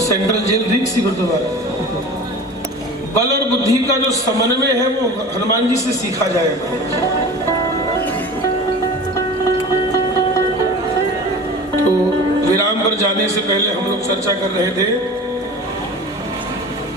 Central jail ठीक सी गुरुद्वारा। बल और बुद्धि का जो समन्वय है वो हनुमान जी से सीखा जाएगा। तो विराम पर जाने से पहले हम लोग चर्चा कर रहे थे।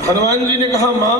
हनुमान जी ने कहा, माँ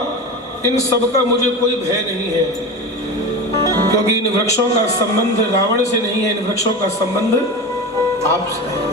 इन सब का मुझे कोई भय नहीं है, क्योंकि इन वृक्षों का संबंध रावण से नहीं है, इन वृक्षों का संबंध आपसे है,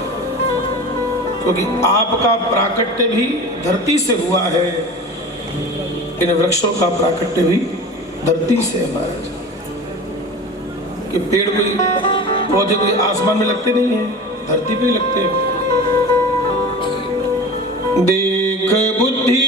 क्योंकि आपका प्राकट्य भी धरती से हुआ है, इन वृक्षों का प्राकट्य भी धरती से है महाराज। कि पेड़ कोई पौधे कोई आसमान में लगते नहीं है, धरती पे ही लगते हैं। देख बुद्धि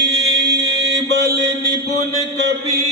बल निपुण कपि,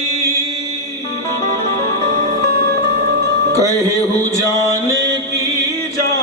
कहेहु जाने की जा,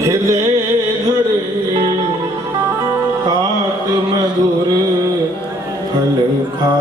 हृदय धरे काट मधुर फल खा।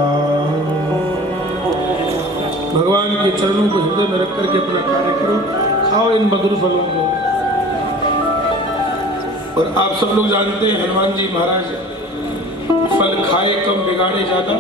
भगवान के चरणों को हृदय में रख करके अपना कार्य करो, खाओ इन मधुर फलों को। और आप सब लोग जानते हैं हनुमान जी महाराज फल खाए कम बिगाड़े ज्यादा।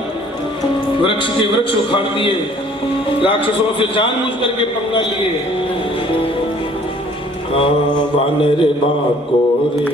वृक्ष के वृक्ष उखाड़ दिए, राक्षसों से जानबूझ करके पंगा लिए। वानर बाको रे,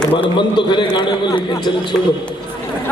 हमारा मन तो करे गाने को, लेकिन चलो छोड़ो।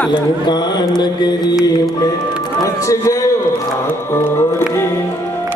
लंका नगरी में मच गयो हाकोरे,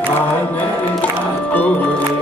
वानर बाको रे,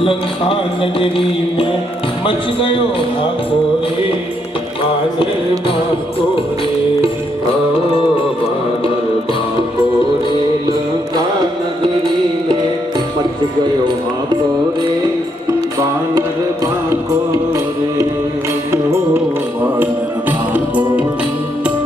लंका नगरी में मच गयो हाकोरे, वानर बाकोरे, वानर बाकोरे, लंका नगरी में मच गयो हाकोरे, वानर बाकोरे, वानर बाकोरे,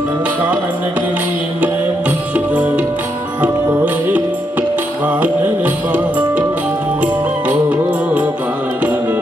लंका नगरी में मच गयो हाकोरे, वानर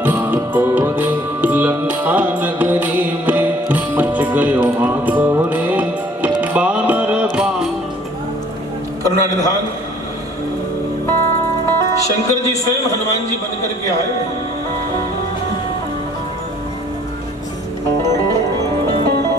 बाकोरे, लंका नगरी में मच गयो हाकोरे, वानर बाकोरे। करुणा निधान शंकर जी स्वयं हनुमान जी बनकर के आए।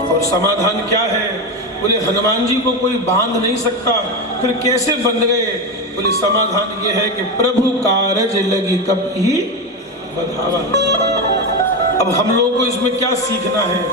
और समाधान क्या है? बोले हनुमान जी को कोई बांध नहीं सकता, फिर कैसे बंध गए? बोले समाधान ये है कि प्रभु कारज लगी कपि बधावा। अब हम लोगों को इसमें क्या सीखना है?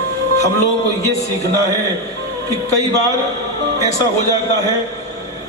हम लोगों को ये सीखना है कि कई बार ऐसा हो जाता है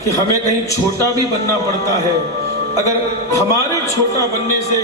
कि हमें कहीं छोटा भी बनना पड़ता है। अगर हमारे छोटा बनने से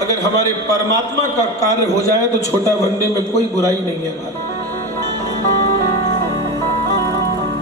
अगर हमारे परमात्मा का कार्य हो जाए तो छोटा बनने में कोई बुराई नहीं है हमारा।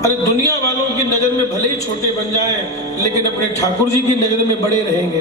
अरे दुनिया वालों की नजर में भले ही छोटे बन जाए, लेकिन अपने ठाकुर जी की नजर में बड़े रहेंगे।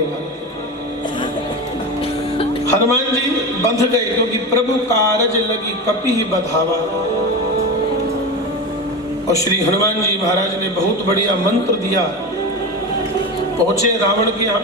हनुमान जी बंध गए क्योंकि प्रभु कारज लगी कपि बधावा। और श्री हनुमान जी महाराज ने बहुत बढ़िया मंत्र दिया। पहुंचे रावण के यहाँ,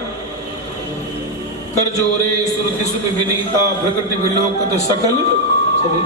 कर जोरे श्रुति सुख विनीता भ्रगट विलोकत सकल सभी,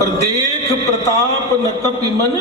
पर देख प्रताप न कपि मन।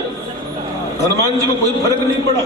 हनुमान जी को कोई फर्क नहीं पड़ा।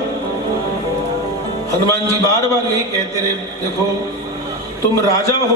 हनुमान जी बार बार यही कहते रहे, देखो तुम राजा हो,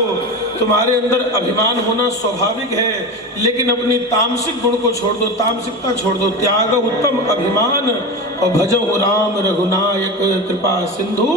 तुम्हारे अंदर अभिमान होना स्वाभाविक है, लेकिन अपनी तामसिक गुण को छोड़ दो, तामसिकता छोड़ दो। त्याग उत्तम अभिमान और भजो राम रघुनायक कृपा सिंधु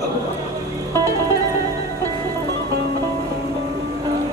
भगवान।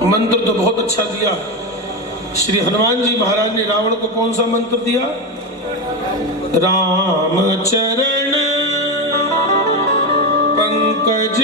मंत्र तो बहुत अच्छा दिया श्री हनुमान जी महाराज ने। रावण को कौन सा मंत्र दिया? राम चरण पंकज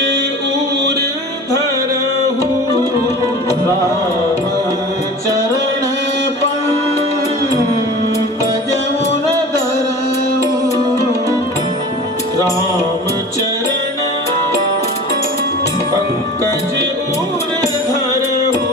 राम चरण पंकज उर धरहु, राम चरण पंकज उर धरहु,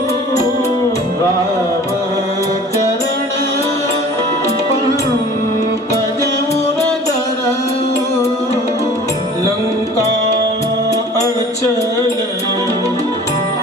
राम चरण पंकज उर धरहु, लंका अचल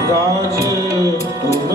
राज तुम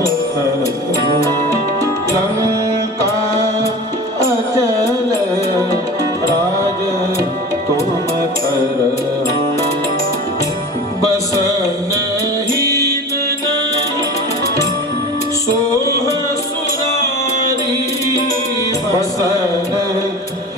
बसन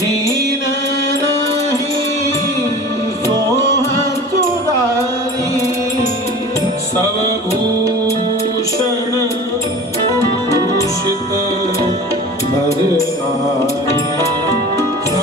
हीन नहीं सोह सुधारी सब भूषण भूषित भरनारी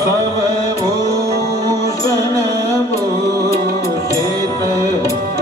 सब भूषण भूषित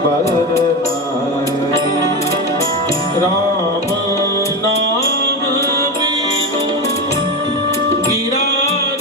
भरनारी राम नाम बिनु गिरा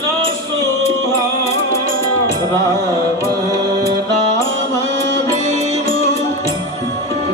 न सोहा राम नाम बिनु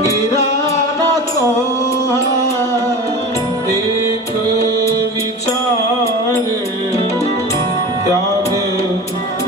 गिरा न सोहा एक विचार त्याग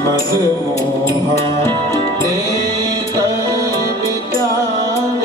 मद मोहा एक विचार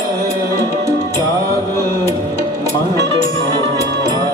त्याग मद मोहा।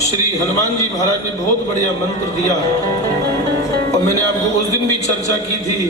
श्री हनुमान जी महाराज ने बहुत बढ़िया मंत्र दिया और मैंने आपको उस दिन भी चर्चा की थी।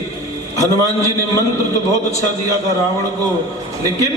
हनुमान जी ने मंत्र तो बहुत अच्छा दिया था रावण को, लेकिन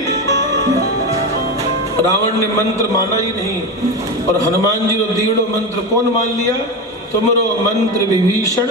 रावण ने मंत्र माना ही नहीं और हनुमान जी ने दीड़ो मंत्र कौन मान लिया? तुमरो मंत्र विभीषण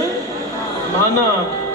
माना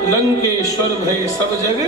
लंकेश्वर भय सब जग।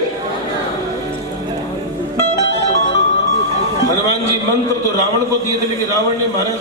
हनुमान जी मंत्र तो रावण को दिए थे, लेकिन रावण ने महाराज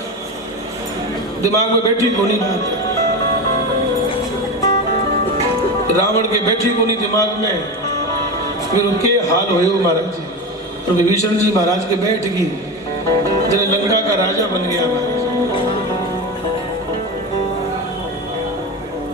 दिमाग में बैठी कोनी बात है। रावण के बैठी कोनी दिमाग में, फिर उनके हाल हो महाराज जी। और विभीषण जी महाराज के बैठ गई, जब लंका का राजा बन गया महाराज।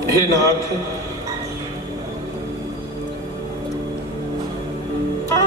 हे नाथ,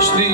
श्री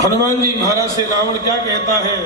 हनुमान जी महाराज से रावण क्या कहता है?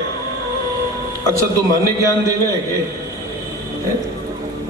अच्छा तू माने ज्ञान देवे है के?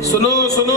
सुनो सुनो,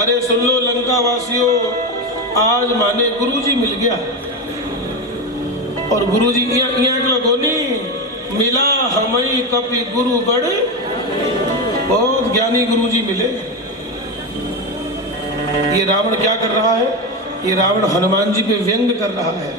अरे सुन लो लंका वासियों, आज माने गुरुजी मिल गया। और गुरुजी यहाँ लगोनी मिला हमई कपि गुरु बड़े, बहुत ज्ञानी गुरुजी मिले। ये रावण क्या कर रहा है? ये रावण हनुमान जी पे व्यंग कर रहा है,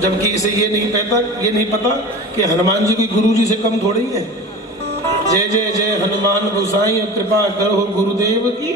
जबकि इसे ये नहीं पता कि हनुमान जी कोई गुरु जी से कम थोड़ी है। जय जय जय हनुमान गोसाई, कृपा करो गुरुदेव की।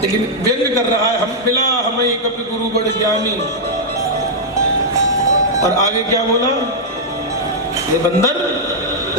लेकिन व्यंग कर रहा है, हम मिला हमें कभी गुरु बड़े ज्ञानी। और आगे क्या बोला? ये बंदर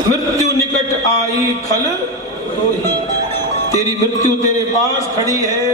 मृत्यु निकट आई खल तो ही, तेरी मृत्यु तेरे पास खड़ी है।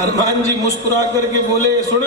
हनुमान जी मुस्कुरा करके बोले, सुन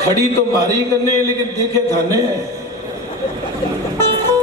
खड़ी तो मारी करने, लेकिन देखे थाने है।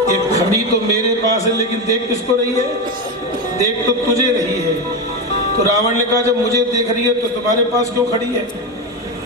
ये खड़ी तो मेरे पास है, लेकिन देख किसको रही है? देख तो तुझे रही है। तो रावण ने कहा, जब मुझे देख रही है तो तुम्हारे पास क्यों खड़ी है?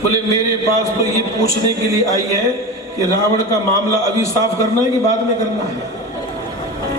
बोले मेरे पास तो ये पूछने के लिए आई है कि रावण का मामला अभी साफ करना है कि बाद में करना है?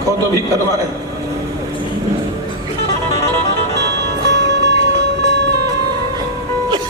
कहो तो अभी करवाए।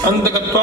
अंतगत्वा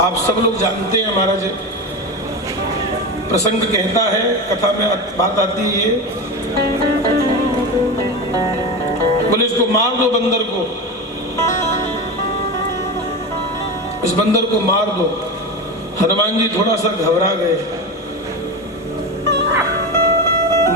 आप सब लोग जानते हैं, महाराज प्रसंग कहता है, कथा में बात आती है, बोले इसको मार दो, बंदर को, इस बंदर को मार दो। हनुमान जी थोड़ा सा घबरा गए।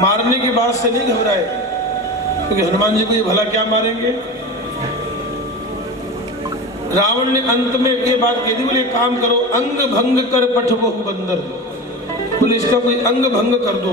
मारने के बाद से नहीं घबराए, क्योंकि हनुमान जी को ये भला क्या मारेंगे। रावण ने अंत में ये बात कह दी, बोले काम करो, अंग भंग कर पठ बहु बंदर, बोले इसका कोई अंग भंग कर दो।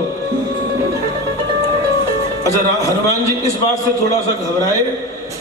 अच्छा, हनुमान जी इस बात से थोड़ा सा घबराए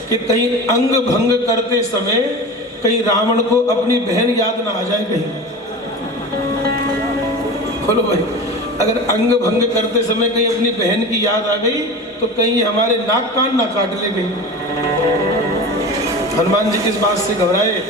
कि कहीं अंग भंग करते समय कहीं रावण को अपनी बहन याद ना आ जाए कहीं। बोलो भाई, अगर अंग भंग करते समय कहीं अपनी बहन की याद आ गई तो कहीं हमारे नाक कान ना काट ले कहीं। हनुमान जी किस बात से घबराए?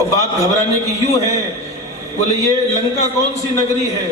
और बात घबराने की यूं है, बोले ये लंका कौन सी नगरी है?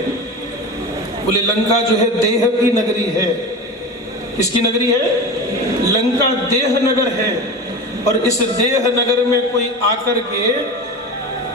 बोले लंका जो है देह की नगरी है। किसकी नगरी है? लंका देह नगर है। और इस देह नगर में कोई आकर के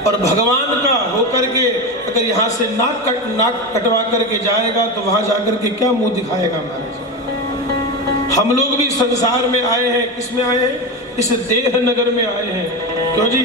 और भगवान का होकर के अगर यहाँ से नाक कटवा करके जाएगा तो वहां जाकर के क्या मुंह दिखाएगा? महाराज हम लोग भी संसार में आए हैं, किस में आए हैं? इस देह नगर में आए हैं। क्यों जी,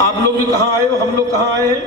आप लोग भी कहाँ आए हो, हम लोग कहाँ आए हैं?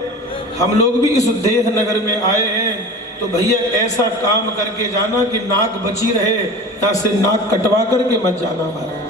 हम लोग भी इस देह नगर में आए हैं। तो भैया ऐसा काम करके जाना कि नाक बची रहे, यहाँ से नाक कटवा करके मत जाना महाराज।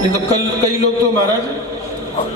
नहीं तो कई लोग तो महाराज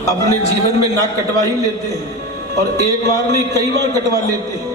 अपने जीवन में नाक कटवा ही लेते हैं, और एक बार नहीं कई बार कटवा लेते हैं।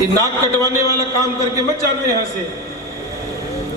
ये नाक कटवाने वाला काम करके मत जाना यहाँ से।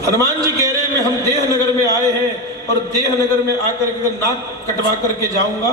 हनुमान जी कह रहे हैं मैं हम देह नगर में आए हैं, और देह नगर में आकर के नाक कटवा करके जाऊंगा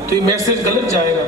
तो ये मैसेज गलत जाएगा।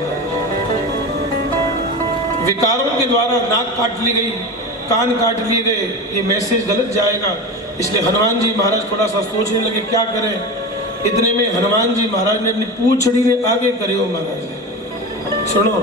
विकारों के द्वारा नाक काट ली गई, कान काट लिए गए, ये मैसेज गलत जाएगा। इसलिए हनुमान जी महाराज थोड़ा सा सोचने लगे क्या करें। इतने में हनुमान जी महाराज ने अपनी पूंछड़ी ने आगे करे हो महाराज, सुनो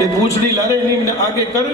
ये पूंछड़ी ला रहे नहीं, मैंने आगे कर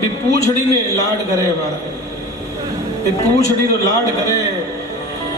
भी पूंछड़ी ने लाड करे हमारा, ये पूंछड़ी तो लाड करे।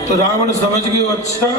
तो रावण समझ गयो अच्छा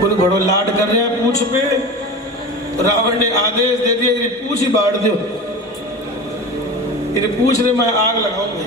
बोले बड़ो लाड कर रहे हैं पूंछ पे। तो रावण ने आदेश दे दिया ये पूंछ ही बांट दो, ये पूंछ ने मैं आग लगाऊंगा।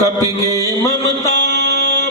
कपि के ममता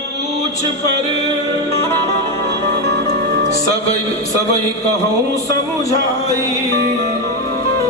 पूछ पर सबई कहूं समुझाई,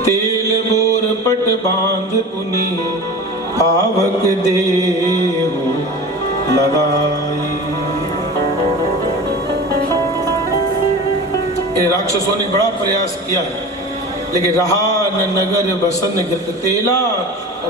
तेल बोर पट बांध पुनि पावक देहु लगाई। इन राक्षसों ने बड़ा प्रयास किया, लेकिन रहा न नगर बसन घृत तेला,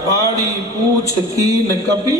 बाड़ी पूछ कीन कपि।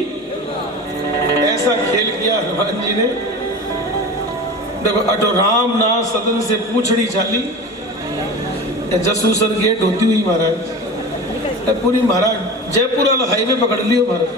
ऐसा खेल किया हनुमान जी ने। देखो अटो राम ना सदन से पूछड़ी चाली, जसूसर गेट होती हुई महाराज पूरी महाराज जयपुर वाला हाईवे पकड़ लियो महाराज,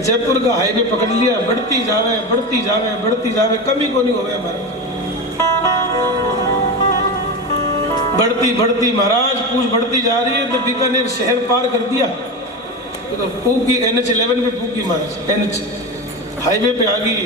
जयपुर का हाईवे पकड़ लिया, बढ़ती जावे बढ़ती जावे बढ़ती जावे, कमी को नहीं हो गया महाराज। बढ़ती बढ़ती महाराज पूछ बढ़ती जा रही है, तो बीकानेर शहर पार कर दिया। तो फूकी NH11 पे फूकी महाराज, NH हाईवे पे आ गई।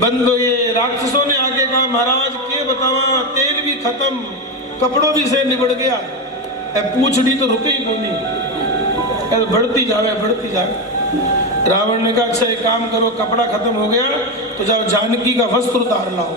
बंद हो ये राक्षसों ने आगे कहा महाराज के बतावा, तेल भी खत्म, कपड़ों भी से निबड़ गया, पूछड़ी तो रुके ही नहीं, बढ़ती जावे बढ़ती जावे। रावण ने कहा अच्छा एक काम करो, कपड़ा खत्म हो गया तो जाओ जानकी का वस्त्र उतार लाओ।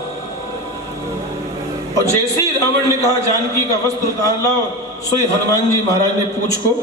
और जैसे ही रावण ने कहा जानकी का वस्त्र उतार लाओ, सोई हनुमान जी महाराज ने पूछ को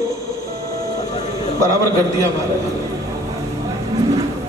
बराबर कर दिया महाराज।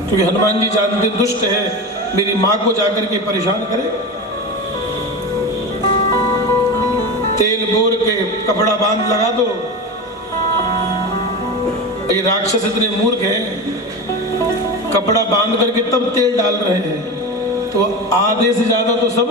क्योंकि हनुमान जी जानते दुष्ट है, मेरी माँ को जाकर के परेशान करे। तेल बोर के कपड़ा बांध लगा दो। ये राक्षस इतने मूर्ख हैं, कपड़ा बांध करके तब तेल डाल रहे हैं, तो आधे से ज्यादा तो सब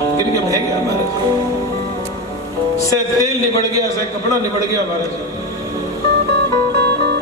गिर के बह गया महाराज। से तेल निबड़ गया, से कपड़ा निबड़ गया महाराज,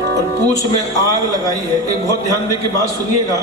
और पूंछ में आग लगाई है। एक बहुत ध्यान दे के बात सुनिएगा।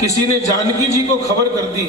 किसी ने जानकी जी को खबर कर दी,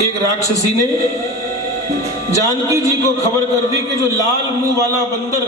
एक राक्षसी ने जानकी जी को खबर कर दी कि जो लाल मुंह वाला बंदर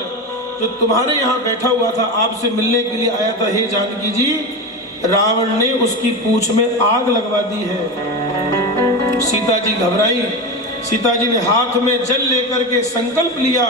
जो तुम्हारे यहाँ बैठा हुआ था, आपसे मिलने के लिए आया था, हे जानकी जी, रावण ने उसकी पूंछ में आग लगवा दी है। सीता जी घबराई। सीता जी ने हाथ में जल लेकर के संकल्प लिया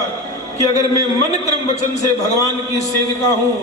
कि अगर मैं मन क्रम वचन से भगवान की सेविका हूँ,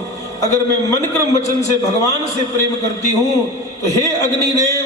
अगर मैं मन क्रम वचन से भगवान से प्रेम करती हूँ, तो हे अग्निदेव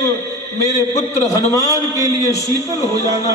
मेरे पुत्र हनुमान के लिए शीतल हो जाना।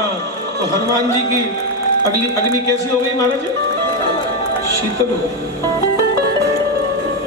तो हनुमान जी की अग्नि कैसी हो गई महाराज? शीतल हो गई।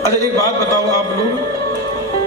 अच्छा एक बात बताओ आप लोग,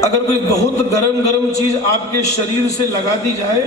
अगर कोई बहुत गरम गरम चीज आपके शरीर से लगा दी जाए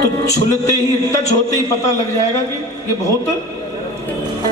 तो छुलते ही, टच होते ही पता लग जाएगा कि ये बहुत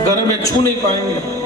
गर्म है, छू नहीं पाएंगे।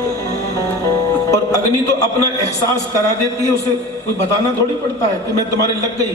और अग्नि तो अपना एहसास करा देती है, उसे कोई बताना थोड़ी पड़ता है कि मैं तुम्हारे लग गई।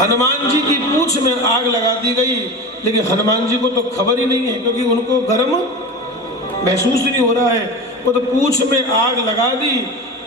हनुमान जी की पूंछ में आग लगा दी गई, लेकिन हनुमान जी को तो खबर ही नहीं है, क्योंकि उनको गर्म महसूस ही नहीं हो रहा है। वो तो पूंछ में आग लगा दी।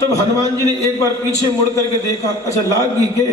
तब हनुमान जी ने एक बार पीछे मुड़ करके देखा, अच्छा लाग गई के?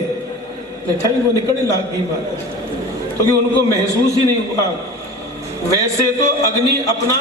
नहीं, वो निकलने लाग गई महाराज, क्योंकि उनको महसूस ही नहीं हुआ। वैसे तो अग्नि अपना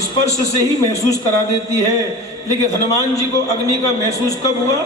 स्पर्श से ही महसूस करा देती है, लेकिन हनुमान जी को अग्नि का महसूस कब हुआ,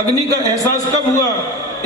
अग्नि का एहसास कब हुआ?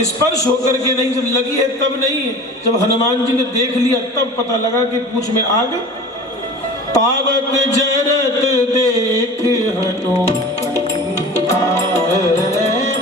स्पर्श होकर के नहीं, जब लगी है तब नहीं, जब हनुमान जी ने देख लिया तब पता लगा कि पूछ में आग। पावक जरत देख हनुमंता,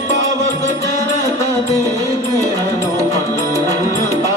पावक जरत देख हनुमंता,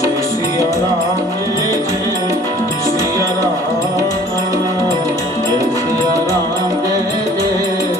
जय सिया राम जय सिया राम, जय सिया राम जय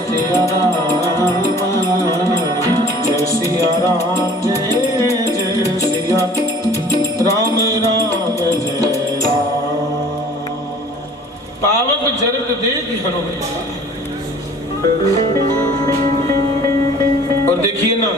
सिया राम, जय सिया राम जय सिया राम, राम जय राम। पावक जरत देख हनुमंता। और देखिए ना,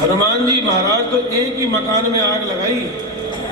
हनुमान जी महाराज तो एक ही मकान में आग लगाई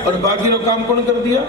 और बाकी लोग काम कौन कर दिया?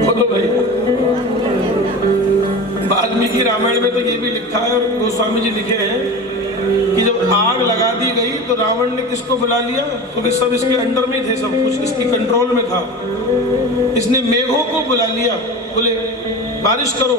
बोलो भाई। वाल्मीकि रामायण में तो ये भी लिखा है और गोस्वामी जी लिखे हैं कि जब आग लगा दी गई तो रावण ने किसको बुला लिया? क्योंकि सब इसके अंडर में थे, सब कुछ इसकी कंट्रोल में था। इसने मेघों को बुला लिया, बोले बारिश करो।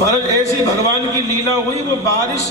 महाराज ऐसी भगवान की लीला हुई, वो बारिश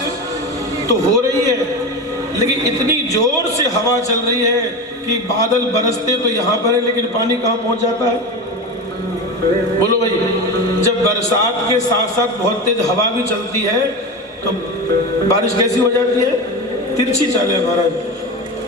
तो हो रही है लेकिन इतनी जोर से हवा चल रही है कि बादल बरसते तो यहाँ पर है लेकिन पानी कहाँ पहुंच जाता है? बोलो भाई। जब बरसात के साथ साथ बहुत तेज हवा भी चलती है तो बारिश कैसी हो जाती है? तिरछी चाल है महाराज।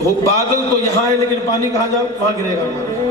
वो बादल तो यहाँ है लेकिन पानी कहाँ वहां गिरेगा,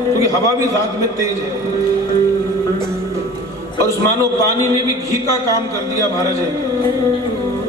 क्योंकि हवा भी साथ में तेज है। और उस मानो पानी ने भी घी का काम कर दिया महाराज।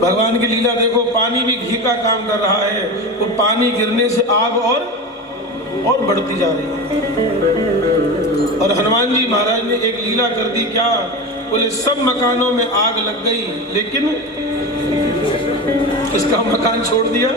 भगवान की लीला देखो, पानी भी घी का काम कर रहा है। वो पानी गिरने से आग और बढ़ती जा रही है। और हनुमान जी महाराज ने एक लीला कर दी, क्या? बोले सब मकानों में आग लग गई लेकिन इसका मकान छोड़ दिया,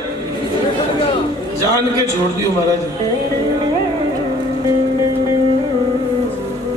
जान के छोड़ दियो महाराज।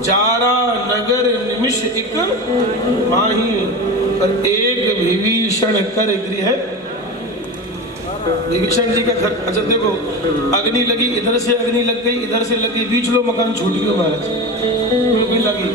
जारा नगर निमिष एक माही, पर एक विभीषण कर गृह। विभीषण जी का घर, अच्छा देखो, अग्नि लगी, इधर से अग्नि लग गई, इधर से लगी, बीच लो मकान छूट गया महाराज, बिल्कुल लगी।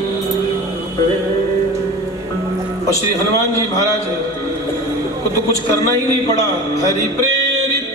और श्री हनुमान जी महाराज को तो कुछ करना ही नहीं पड़ा। हरि प्रेरित,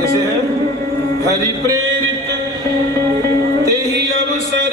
कैसे है? हरि प्रेरित तेहि अवसर,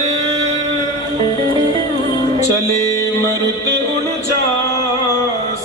चले मरुत 49,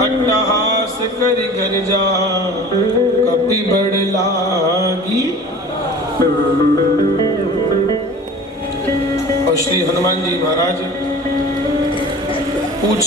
अट्टहास कर घर जा, कपि बड़ लागी। और श्री हनुमान जी महाराज पूछ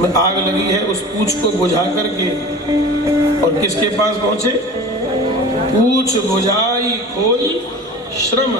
में आग लगी है, उस पूछ को बुझा करके और किसके पास पहुंचे? पूछ बुझाई कोई श्रम,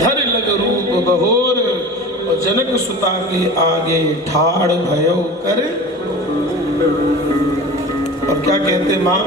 धर लग रूप बहोर, और जनक सुता के आगे ठाड़ भयो कर। और क्या कहते माँ,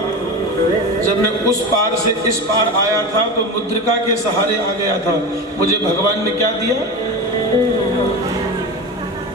जब मैं उस पार से इस पार आया था तो मुद्रिका के सहारे आ गया था। मुझे भगवान ने क्या दिया?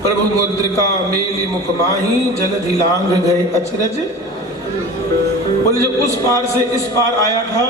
प्रभु मुद्रिका मेली मुख माही, जलधि लांघ गए अचरज। बोले जब उस पार से इस पार आया था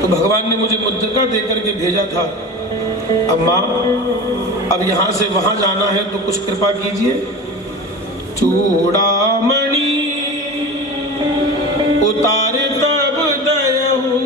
तो भगवान ने मुझे मुद्रिका देकर के भेजा था। अब माँ, अब यहाँ से वहां जाना है तो कुछ कृपा कीजिए। चूड़ामणि उतारे तब दयहु,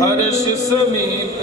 हर्ष समीप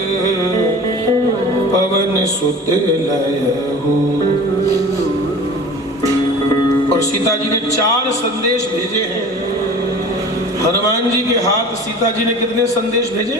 पवन सुत लयहु। और सीता जी ने 4 संदेश भेजे हैं। हनुमान जी के हाथ सीता जी ने कितने संदेश भेजे?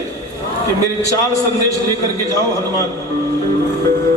कि मेरे 4 संदेश लेकर के जाओ हनुमान।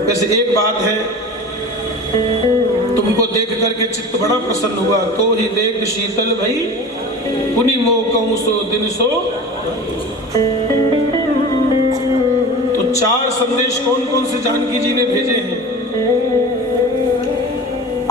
वैसे एक बात है, तुमको देख करके चित्त बड़ा प्रसन्न हुआ, तो ही देख शीतल भई, पुनि मोह कहूं सो दिन सो। तो 4 संदेश कौन कौन से जानकी जी ने भेजे हैं?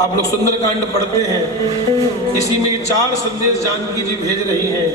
आप लोग सुंदरकांड पढ़ते हैं, इसी में 4 संदेश जानकी जी भेज रही हैं।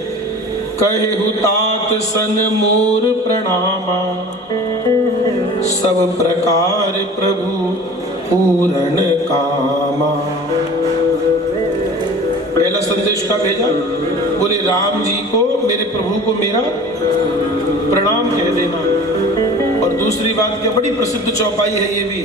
कहे तात सन मोर प्रणामा, सब प्रकार प्रभु पूरण कामा। पहला संदेश का भेजा, बोले राम जी को, मेरे प्रभु को मेरा प्रणाम कह देना। और दूसरी बात क्या, बड़ी प्रसिद्ध चौपाई है ये भी,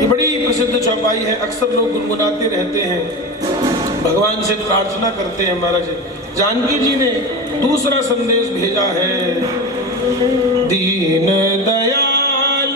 ये बड़ी प्रसिद्ध चौपाई है, अक्सर लोग गुनगुनाते रहते हैं, भगवान से प्रार्थना करते हैं। महाराज जानकी जी ने दूसरा संदेश भेजा है, दीन दयाल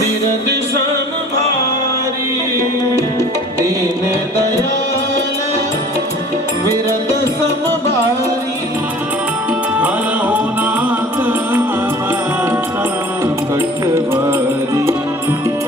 बिरद सम भारी, दीन दयाल विरद सम भारी, हरहु नाथ मम संकट भारी,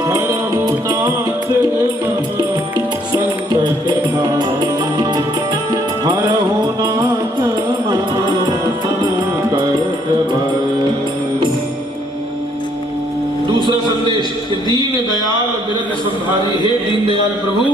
हरहु नाथ मम संकट भारी, हरहु नाथ मम संकट भारी। दूसरा संदेश कि दीन दयाल बिरद संभारी, हे दीन दयाल प्रभु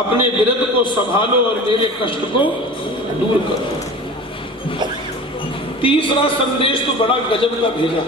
अपने बिरद को संभालो और मेरे कष्ट को दूर करो। तीसरा संदेश तो बड़ा गजब का भेजा।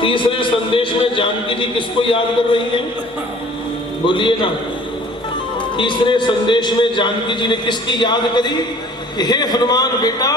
तीसरे संदेश में जानकी जी किसको याद कर रही हैं? बोलिए ना। तीसरे संदेश में जानकी जी ने किसकी याद करी कि हे हनुमान बेटा,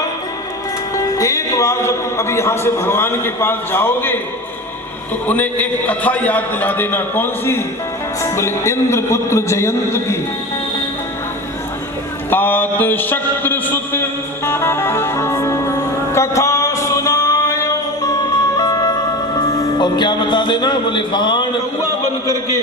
एक बार जब अभी यहाँ से भगवान के पास जाओगे तो उन्हें एक कथा याद दिला देना। कौन सी? बोले इंद्रपुत्र जयंत की। तात शक्र सुत कथा सुनायो, और क्या बता देना? बोले बाण कौआ बन करके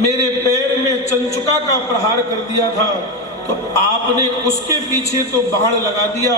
मेरे पैर में चंचुका का प्रहार कर दिया था, तो आपने उसके पीछे तो बाण लगा दिया,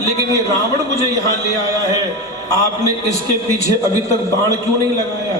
लेकिन ये रावण मुझे यहाँ ले आया है, आपने इसके पीछे अभी तक बाण क्यों नहीं लगाया?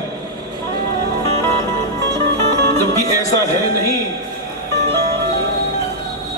जबकि ऐसा है नहीं।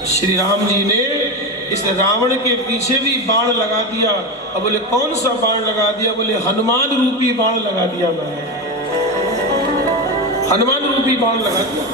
श्री राम जी ने इस रावण के पीछे भी बाण लगा दिया। अब बोले कौन सा बाण लगा दिया? बोले हनुमान रूपी बाण लगा दिया मैंने, हनुमान रूपी बाण लगा दिया।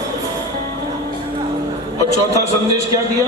और चौथा संदेश क्या दिया?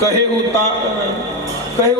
कहे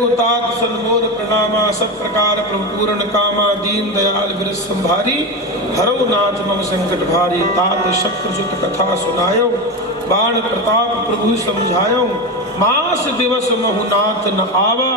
उतात सनमोर प्रणामा, सब प्रकार प्रपूर्ण कामा, दीन दयाल बिरद संभारी, हरौ नाथ मम संकट भारी, तात शक्र सुत कथा सुनायो, बाण प्रताप प्रभु समझायो, मास दिवस महु नाथ न आवा,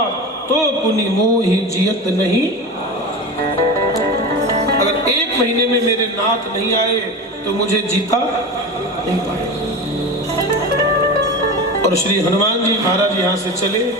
तो पुनि मोहि जियत नहीं। अगर एक महीने में मेरे नाथ नहीं आए तो मुझे जीता नहीं पाए। और श्री हनुमान जी महाराज यहाँ से चले,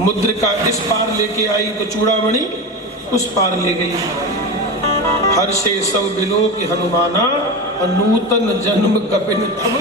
मुद्रिका इस पार लेके आई तो चूड़ामणि उस पार ले गई। हर्षे सब बिलो की हनुमाना, नूतन जन्म कपिन तब।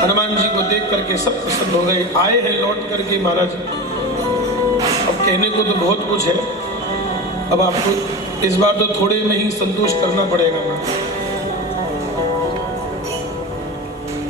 हनुमान जी को देख करके सब प्रसन्न हो गए। आए हैं लौट करके महाराज। अब कहने को तो बहुत कुछ है, अब आपको इस बार तो थोड़े में ही संतोष करना पड़ेगा।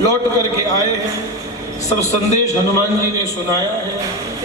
लौट करके आए हैं, सब संदेश हनुमान जी ने सुनाया है,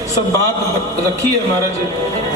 सब बात रखी है महाराज।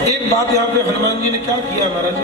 एक बात यहाँ पे हनुमान जी ने क्या किया महाराज,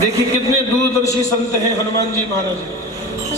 देखिए कितने दूरदर्शी संत हैं हनुमान जी महाराज।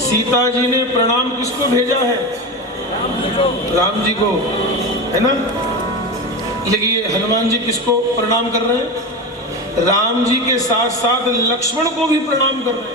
सीता जी ने प्रणाम किसको भेजा है? राम जी को, है ना। लेकिन हनुमान जी किसको प्रणाम कर रहे हैं? राम जी के साथ साथ लक्ष्मण को भी प्रणाम कर रहे हैं।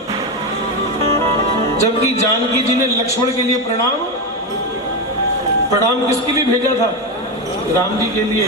जबकि जानकी जी ने लक्ष्मण के लिए प्रणाम किसके लिए भेजा था? राम जी के लिए।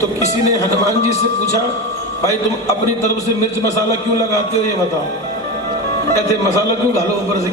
तो किसी ने हनुमान जी से पूछा, भाई तुम अपनी तरफ से मिर्च मसाला क्यों लगाते हो, ये बताओ। कहते मसाला क्यों घालो ऊपर से,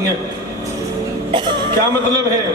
क्या मतलब है?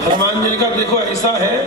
हनुमान जी ने कहा देखो ऐसा है,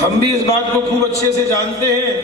हम भी इस बात को खूब अच्छे से जानते हैं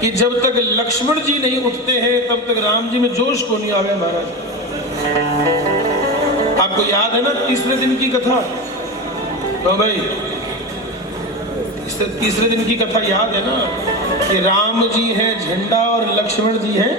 कि जब तक लक्ष्मण जी नहीं उठते हैं तब तक राम जी में जोश को नहीं आवे महाराज। आपको याद है ना तीसरे दिन की कथा? तो भाई तीसरे दिन की कथा याद है ना कि राम जी हैं झंडा और लक्ष्मण जी हैं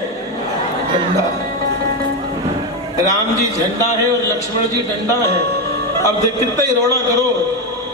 डंडा। राम जी झंडा है और लक्ष्मण जी डंडा है। अब देख कितना ही रोड़ा करो,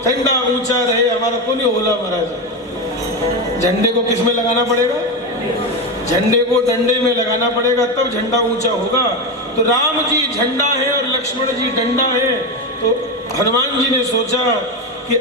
झंडा ऊंचा रहे हमारा को नहीं बोला महाराज। झंडे को किस में लगाना पड़ेगा? झंडे को डंडे में लगाना पड़ेगा, तब झंडा ऊंचा होगा। तो राम जी झंडा है और लक्ष्मण जी डंडा है। तो हनुमान जी ने सोचा कि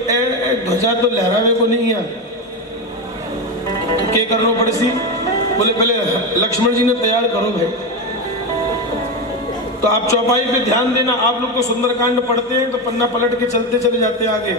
ध्वजा तो लहरावे को नहीं है, तो क्या करना पड़े सी? बोले पहले लक्ष्मण जी ने तैयार करो भाई। तो आप चौपाई पे ध्यान देना, आप लोग को सुंदरकांड पढ़ते हैं तो पन्ना पलट के चलते चले जाते हैं आगे।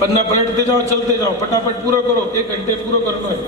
पन्ना पलटते जाओ, चलते जाओ, फटाफट पूरा करो, 1 घंटे पूरा करना है।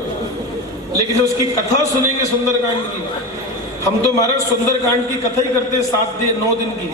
लेकिन जब उसकी कथा सुनेंगे सुंदरकांड की, हम तो महाराज सुंदरकांड की कथा ही करते हैं 7 दिन 9 दिन की,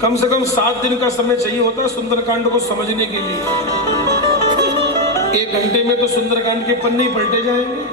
कम से कम 7 दिन का समय चाहिए होता है सुंदरकांड को समझने के लिए। 1 घंटे में तो सुंदरकांड के पन्ने ही पलटे जाएंगे।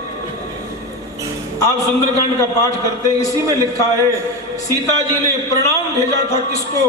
आप सुंदरकांड का पाठ करते हैं, इसी में लिखा है सीता जी ने प्रणाम भेजा था किसको?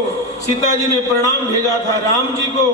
सीता जी ने प्रणाम भेजा था राम जी को,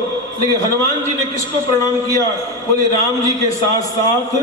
लेकिन हनुमान जी ने किसको प्रणाम किया? बोले राम जी के साथ साथ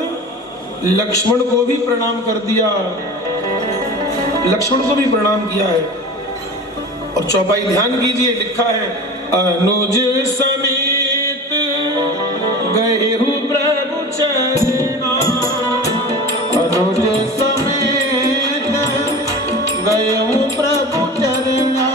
लक्ष्मण को भी प्रणाम कर दिया, लक्ष्मण को भी प्रणाम किया है। और चौपाई ध्यान कीजिए, लिखा है अनुज समेत गए हूँ प्रभु चरना, अनुज समेत गए हूँ प्रभु चरना,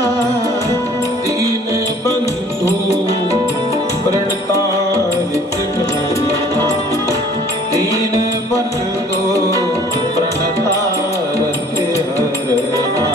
दीन बंधु प्रणतारित करना, दीन बंधु प्रणतारत हरना,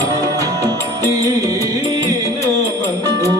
दीन बंधु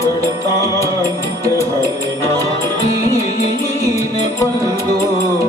प्रणतारित हरना, दीन बंधु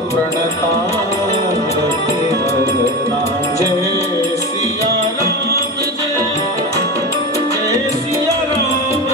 प्रणतारत हरना। जय सिया राम, जय सिया राम,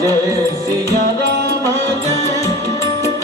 जय सिया राम,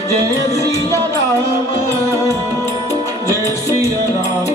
जय सिया राम, जय सिया राम,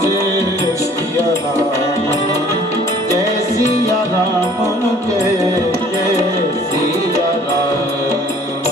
जय सिया राम, जय सिया राम, जय सिया राम।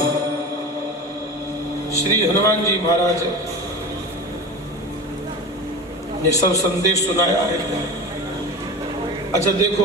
श्री हनुमान जी महाराज ने सब संदेश सुनाया है। अच्छा देखो,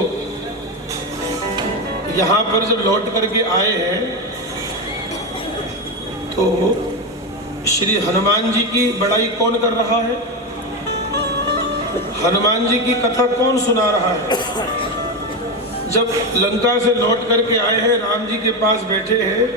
यहां पर जब लौट करके आए हैं तो श्री हनुमान जी की बड़ाई कौन कर रहा है? हनुमान जी की कथा कौन सुना रहा है? जब लंका से लौट करके आए हैं, राम जी के पास बैठे हैं,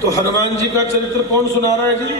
तो हनुमान जी का चरित्र कौन सुना रहा है जी?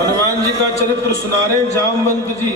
हनुमान जी का चरित्र सुना रहे हैं जामवंत जी।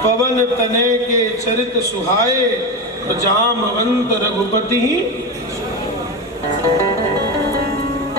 पवन तने के चरित सुहाए, जामवंत रघुपति ही।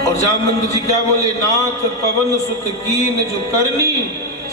और जामवंत जी क्या बोले? नाथ पवन सुत कीन जो करनी,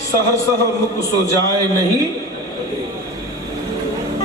सह सह मुख सो जाए नहीं।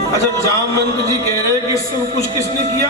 अच्छा, जामवंत जी कह रहे हैं कि सब कुछ किसने किया?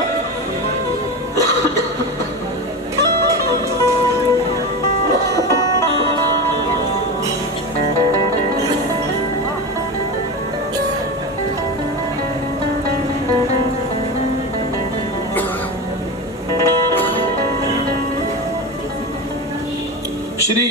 श्री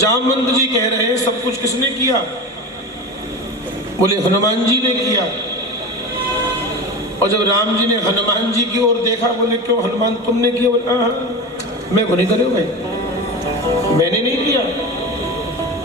जामवंत जी कह रहे हैं सब कुछ किसने किया? बोले हनुमान जी ने किया। और जब राम जी ने हनुमान जी की ओर देखा, बोले क्यों हनुमान तुमने किया? बोले हाँ, मैं को नहीं करे भाई, मैंने नहीं किया।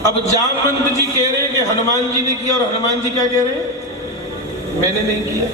अब जामवंत जी कह रहे हैं कि हनुमान जी ने किया, और हनुमान जी क्या कह रहे हैं? मैंने नहीं किया।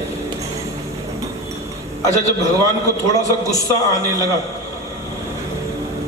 अच्छा, जब भगवान को थोड़ा सा गुस्सा आने लगा,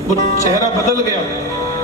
वो चेहरा बदल गया।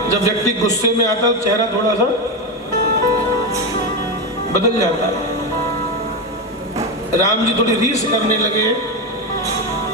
जब व्यक्ति गुस्से में आता है, चेहरा थोड़ा सा बदल जाता है। राम जी थोड़ी रीस करने लगे,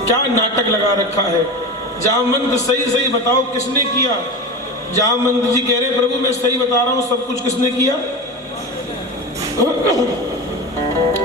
क्या नाटक लगा रखा है? जामवंत सही सही बताओ किसने किया? जामवंत जी कह रहे प्रभु मैं सही बता रहा हूं, सब कुछ किसने किया?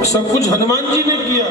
सब कुछ हनुमान जी ने किया।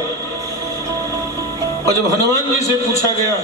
और जब हनुमान जी से पूछा गया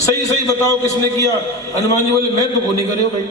सही सही बताओ किसने किया, हनुमान जी बोले मैं तो वो नहीं करे हो भाई।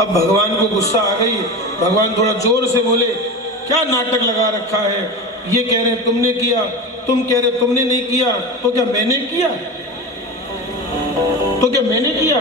अब भगवान को गुस्सा आ गई। भगवान थोड़ा जोर से बोले क्या नाटक लगा रखा है? ये कह रहे तुमने किया, तुम कह रहे तुमने नहीं किया, तो क्या मैंने किया? तो क्या मैंने किया?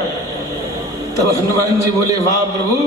तब हनुमान जी बोले वाह प्रभु,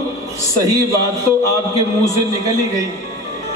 सही बात तो आपके मुंह से निकल ही गई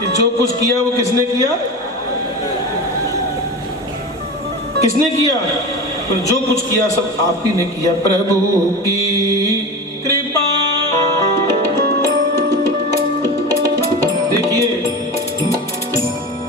कि जो कुछ किया वो किसने किया? किसने किया? तो जो कुछ किया सब आप ही ने किया। प्रभु की कृपा। देखिए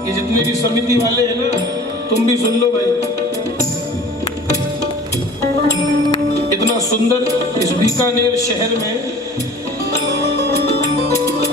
ये जितने भी समिति वाले हैं ना, तुम भी सुन लो भाई। इतना सुंदर इस बीकानेर शहर में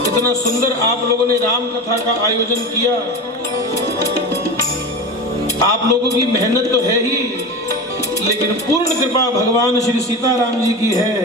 इतना सुंदर आप लोगों ने राम कथा का आयोजन किया। आप लोगों की मेहनत तो है ही, लेकिन पूर्ण कृपा भगवान श्री सीताराम जी की है।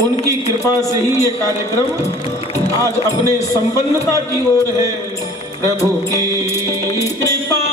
उनकी कृपा से ही ये कार्यक्रम आज अपने संपन्नता की ओर है। प्रभु की कृपा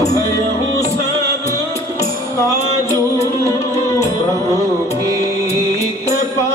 भयहु सब काजू, प्रभु की कृपा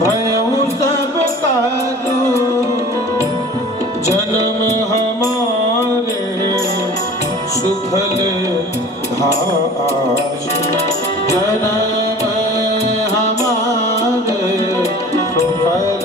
भयहु सब काजू, जन्म हमारे सुफल भाज, जन्म हमारे सुफल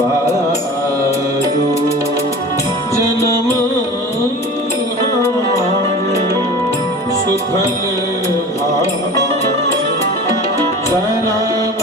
बाजू, जन्म हमारे सुफल भाज, जन्म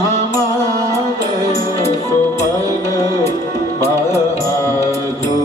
हमारे सुफल बाजू।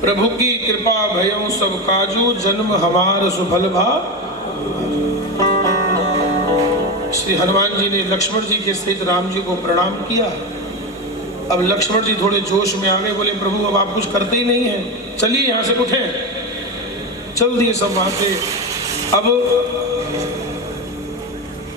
प्रभु की कृपा भयउ सब काजू, जन्म हमार सुफल भा। श्री हनुमान जी ने लक्ष्मण जी के सहित राम जी को प्रणाम किया। अब लक्ष्मण जी थोड़े जोश में आ गए, बोले प्रभु अब आप कुछ करते ही नहीं हैं, चलिए यहाँ से उठे। चल दिए सब वहां से। अब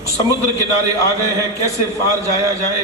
समुद्र किनारे आ गए हैं, कैसे पार जाया जाए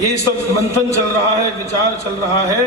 ये सब मंथन चल रहा है, विचार चल रहा है।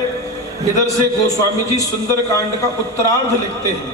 इधर से गोस्वामी जी सुंदरकांड का उत्तरार्ध लिखते हैं।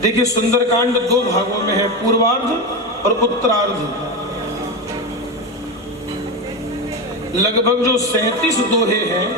देखिए सुंदरकांड दो भागों में है, पूर्वार्ध और उत्तरार्ध। लगभग जो 37 दोहे हैं,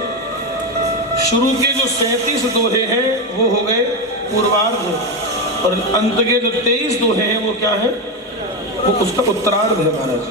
शुरू के जो 37 दोहे हैं वो हो गए पूर्वार्ध, और अंत के जो 23 दोहे हैं वो क्या है, वो उसका उत्तरार्ध है महाराज।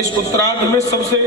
इस उत्तरार्ध में सबसे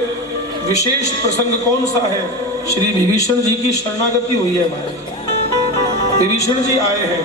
विशेष प्रसंग कौन सा है? श्री विभीषण जी की शरणागति हुई है महाराज। विभीषण जी आए हैं,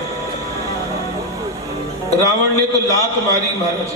रावण ने तो लात मारी महाराज।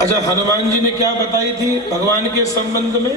अच्छा हनुमान जी ने क्या बताई थी भगवान के संबंध में?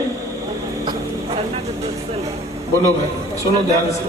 बोलो भाई, सुनो ध्यान से।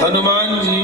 हनुमान जी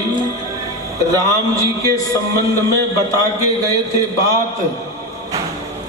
राम जी के संबंध में बता के गए थे बात।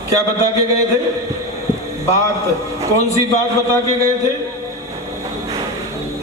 क्या बता के गए थे? बात। कौन सी बात बता के गए थे?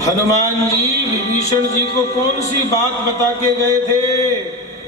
हनुमान जी विभीषण जी को कौन सी बात बता के गए थे?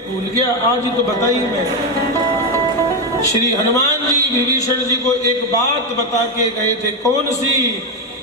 भूल गया? आज ही तो बताई मैं। श्री हनुमान जी विभीषण जी को एक बात बता के गए थे। कौन सी?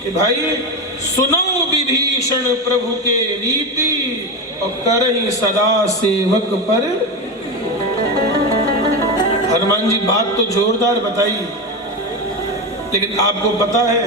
कि भाई सुनो विभीषण प्रभु के रीति, और करहि सदा सेवक पर। हनुमान जी बात तो जोरदार बताई, लेकिन आपको पता है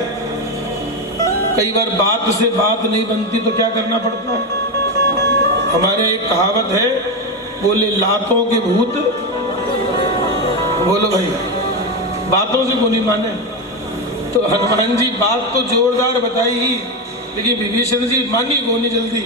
कई बार बात से बात नहीं बनती तो क्या करना पड़ता है? हमारे एक कहावत है, बोले लातों के भूत। बोलो भाई, बातों से को नहीं माने। तो हनुमान जी बात तो जोरदार बताई, लेकिन विभीषण जी मानी को नहीं जल्दी।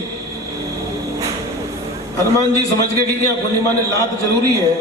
हनुमान जी समझ गए कि क्या को नहीं माने, लात जरूरी है।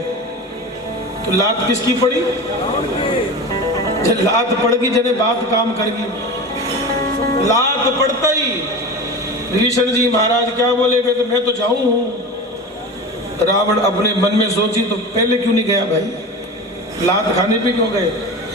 तो लात किसकी पड़ी? जब लात पड़गी जने बात काम करगी। लात पड़ता ही विभीषण जी महाराज क्या बोले? तो मैं तो जाऊं हूं। रावण अपने मन में सोची तो पहले क्यों नहीं गया भाई? लात खाने पे क्यों गए?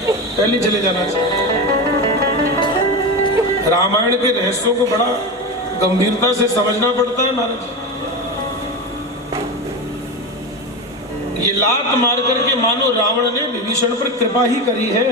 पहले चले जाना चाहिए। रामायण के रहस्यों को बड़ा गंभीरता से समझना पड़ता है महाराज। ये लात मार करके मानो रावण ने विभीषण पर कृपा ही करी है।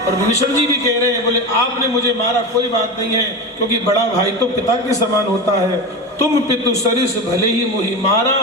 और विभीषण जी भी कह रहे हैं, बोले आपने मुझे मारा कोई बात नहीं है, क्योंकि बड़ा भाई तो पिता के समान होता है। तुम पितु सरिस भले ही मोहि मारा,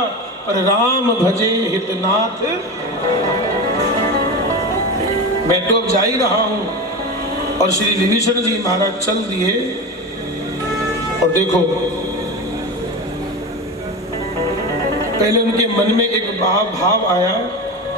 पर राम भजे हितनाथ। मैं तो अब जा ही रहा हूं। और श्री विभीषण जी महाराज चल दिए। और देखो पहले उनके मन में एक भाव आया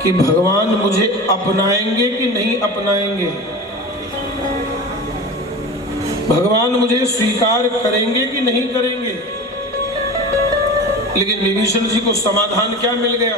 कि भगवान मुझे अपनाएंगे कि नहीं अपनाएंगे, भगवान मुझे स्वीकार करेंगे कि नहीं करेंगे। लेकिन विभीषण जी को समाधान क्या मिल गया?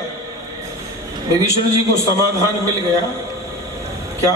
विभीषण जी को समाधान मिल गया क्या?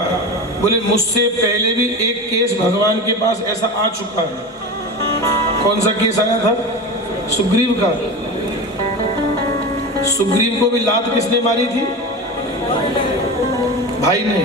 बोले मुझसे पहले भी एक केस भगवान के पास ऐसा आ चुका है। कौन सा केस आया था? सुग्रीव का। सुग्रीव को भी लात किसने मारी थी? भाई ने।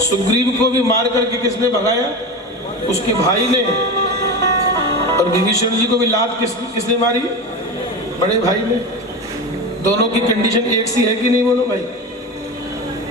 सुग्रीव को भी मार करके किसने भगाया? उसके भाई ने। और विभीषण जी को भी लात किसने मारी? बड़े भाई ने। दोनों की कंडीशन एक सी है कि नहीं, बोलो भाई?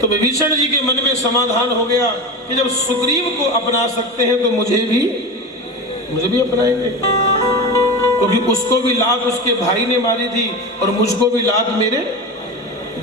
तो विभीषण जी के मन में समाधान हो गया कि जब सुग्रीव को अपना सकते हैं तो मुझे भी अपनाएंगे, क्योंकि उसको भी लात उसके भाई ने मारी थी और मुझको भी लात मेरे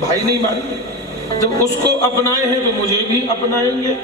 भाई ने मारी थी। जब उसको अपनाए हैं तो मुझे भी अपनाएंगे।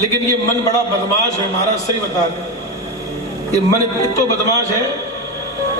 लेकिन ये मन बड़ा बदमाश है, महाराज सही बता रहे, ये मन इतना बदमाश है।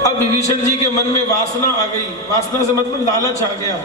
अब विभीषण जी के मन में वासना आ गई। वासना से मतलब लालच आ गया।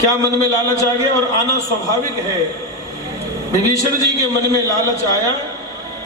क्या मन में लालच आ गया? और आना स्वाभाविक है। विभीषण जी के मन में लालच आया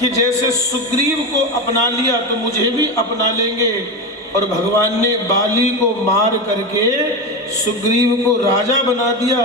कि जैसे सुग्रीव को अपना लिया तो मुझे भी अपना लेंगे, और भगवान ने बाली को मार करके सुग्रीव को राजा बना दिया।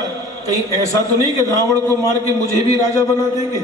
कहीं ऐसा तो नहीं कि रावण को मार के मुझे भी राजा बना देंगे?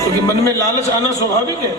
क्योंकि मन में लालच आना स्वाभाविक है।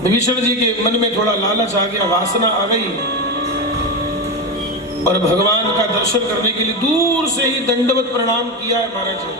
विभीषण जी के मन में थोड़ा लालच आ गया, वासना आ गई, और भगवान का दर्शन करने के लिए दूर से ही दंडवत प्रणाम किया है महाराज जी।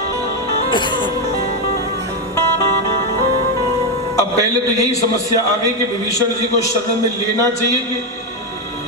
अब पहले तो यही समस्या आ गई कि विभीषण जी को शरण में लेना चाहिए कि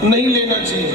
नहीं लेना चाहिए।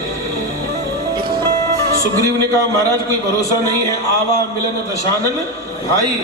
सुग्रीव ने कहा महाराज कोई भरोसा नहीं है, आवा मिलन दशानन भाई,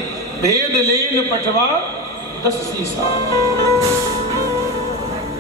भेद लेन पटवा 10 सीसा।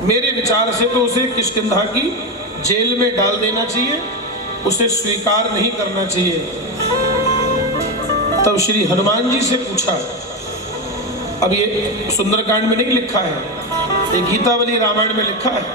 मेरे विचार से तो उसे किष्किंधा की जेल में डाल देना चाहिए, उसे स्वीकार नहीं करना चाहिए। तब श्री हनुमान जी से पूछा, अब ये सुंदरकांड में नहीं लिखा है, ये गीतावली रामायण में लिखा है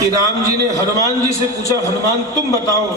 कि राम जी ने हनुमान जी से पूछा, हनुमान तुम बताओ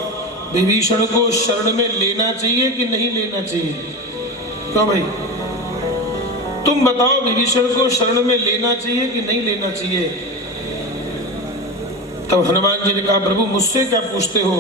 विभीषण को शरण में लेना चाहिए कि नहीं लेना चाहिए? क्यों भाई, तुम बताओ विभीषण को शरण में लेना चाहिए कि नहीं लेना चाहिए? तब हनुमान जी ने कहा, प्रभु मुझसे क्या पूछते हो,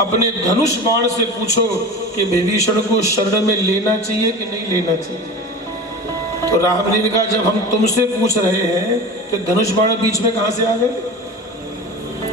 अपने धनुष बाण से पूछो कि विभीषण को शरण में लेना चाहिए कि नहीं लेना चाहिए। तो राम जी ने कहा, जब हम तुमसे पूछ रहे हैं तो धनुष बाण बीच में कहां से आ गए?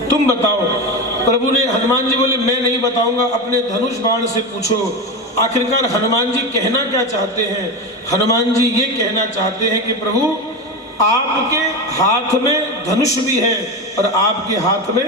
तुम बताओ। प्रभु ने, हनुमान जी बोले मैं नहीं बताऊंगा, अपने धनुष बाण से पूछो। आखिरकार हनुमान जी कहना क्या चाहते हैं? हनुमान जी ये कहना चाहते हैं कि प्रभु आपके हाथ में धनुष भी है और आपके हाथ में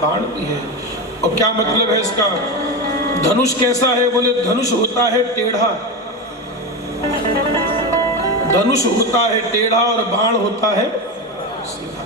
बाण भी है। और क्या मतलब है इसका? धनुष कैसा है? बोले धनुष होता है टेढ़ा, धनुष होता है टेढ़ा और बाण होता है सीधा।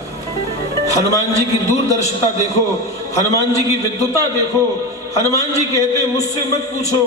हनुमान जी की दूरदर्शिता देखो, हनुमान जी की विद्वता देखो। हनुमान जी कहते मुझसे मत पूछो,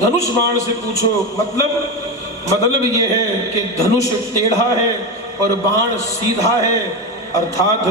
धनुष बाण से पूछो। मतलब ये है कि धनुष टेढ़ा है और बाण सीधा है। अर्थात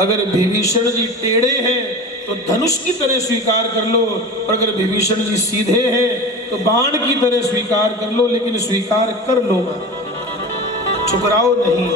अगर विभीषण जी टेढ़े हैं तो धनुष की तरह स्वीकार कर लो, और अगर विभीषण जी सीधे हैं तो बाण की तरह स्वीकार कर लो, लेकिन स्वीकार कर लो, ठुकराओ नहीं।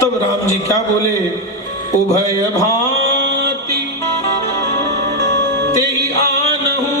तब राम जी क्या बोले, उभय भांति तेहि आनहु,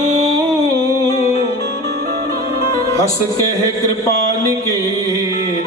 हस कह कृपा निकेत,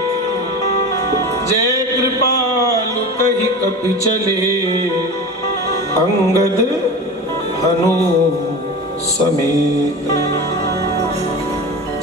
जय कृपालु कहि कपि चले, अंगद हनु समेत।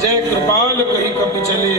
जय कृपाल कहि कपि चले,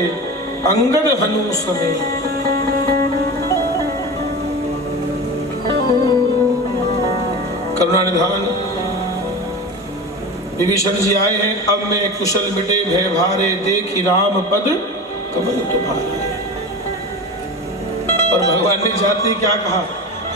अंगद हनु समेत। करुणा निधान विभीषण जी आए हैं, अब मैं कुशल मिटे भय भारे, देखी राम पद कमल तुम्हारे। और भगवान ने जाते क्या कहा,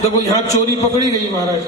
देखो यहाँ चोरी पकड़ी गई महाराज,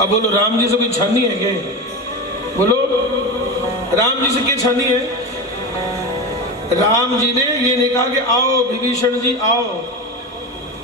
अब बोलो राम जी से कोई छानी है क्या? बोलो राम जी से क्या छानी है? राम जी ने ये नहीं कहा कि आओ विभीषण जी आओ,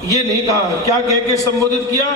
ये नहीं कहा। क्या कह के संबोधित किया?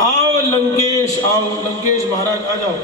आओ लंकेश, आओ लंकेश महाराज आ जाओ।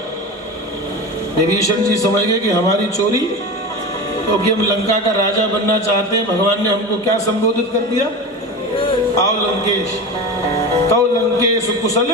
विभीषण जी समझ गए कि हमारी चोरी, क्योंकि हम लंका का राजा बनना चाहते हैं, भगवान ने हमको क्या संबोधित कर दिया? आओ लंकेश। तो लंकेश कुशल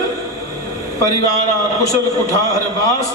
परिवारा, कुशल कुठार बास।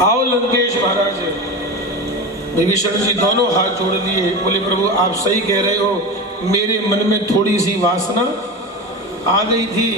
आओ लंकेश महाराज। विभीषण जी दोनों हाथ जोड़ लिए, बोले प्रभु आप सही कह रहे हो, मेरे मन में थोड़ी सी वासना आ गई थी,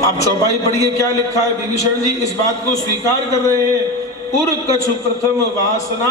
आप चौपाई पढ़िए क्या लिखा है। विभीषण जी इस बात को स्वीकार कर रहे हैं, पुर कछु प्रथम वासना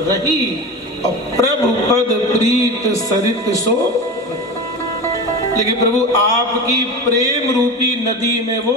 रही और प्रभु पद प्रीत सरित सो। लेकिन प्रभु आपकी प्रेम रूपी नदी में वो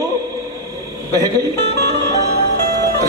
बह गई।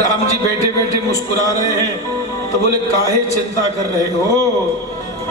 राम जी बैठे बैठे मुस्कुरा रहे हैं तो बोले काहे चिंता कर रहे हो,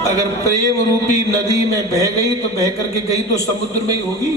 अगर प्रेम रूपी नदी में बह गई तो बह करके गई तो समुद्र में ही होगी,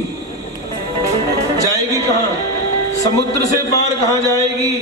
जाएगी कहाँ, समुद्र से पार कहाँ जाएगी,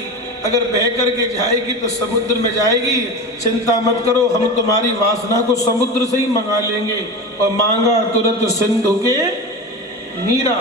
अगर बह करके जाएगी तो समुद्र में जाएगी। चिंता मत करो, हम तुम्हारी वासना को समुद्र से ही मंगा लेंगे। और मांगा तुरंत सिंधु के नीरा,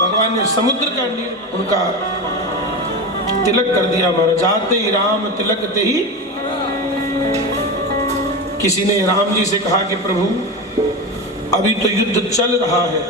भगवान ने समुद्र का नीर उनका तिलक कर दिया। हमारा जाते ही राम तिलकते ही। किसी ने राम जी से कहा कि प्रभु अभी तो युद्ध चल रहा है,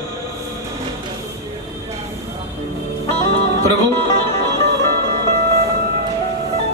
प्रभु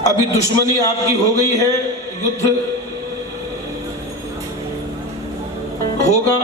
अभी दुश्मनी आपकी हो गई है, युद्ध होगा,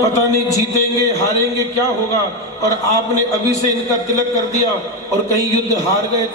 पता नहीं जीतेंगे हारेंगे क्या होगा, और आपने अभी से इनका तिलक कर दिया और कहीं युद्ध हार गए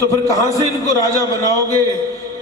तो फिर कहां से इनको राजा बनाओगे।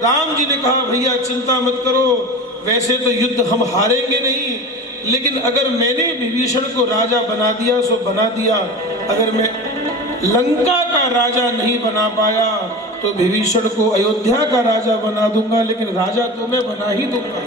राम जी ने कहा भैया चिंता मत करो, वैसे तो युद्ध हम हारेंगे नहीं, लेकिन अगर मैंने विभीषण को राजा बना दिया सो बना दिया, अगर मैं लंका का राजा नहीं बना पाया तो विभीषण को अयोध्या का राजा बना दूंगा, लेकिन राजा तो मैं बना ही दूंगा।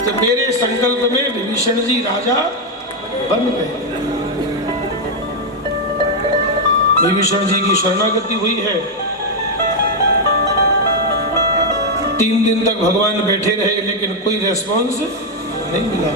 तो मेरे संकल्प में विभीषण जी राजा बन गए। विभीषण जी की शरणागति हुई है। 3 दिन तक भगवान बैठे रहे लेकिन कोई रेस्पॉन्स नहीं मिला।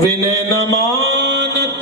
विनय न मानत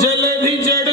जलधि जड़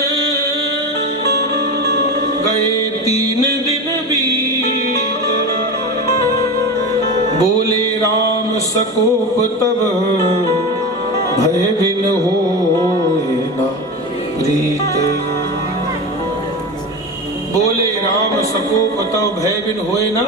गए 3 दिन बीत, बोले राम सकोप तब भय बिन होए न प्रीत। बोले राम सकोप तब भय बिन होए न।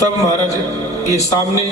तब महाराज ये सामने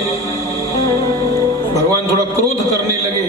भगवान थोड़ा क्रोध करने लगे,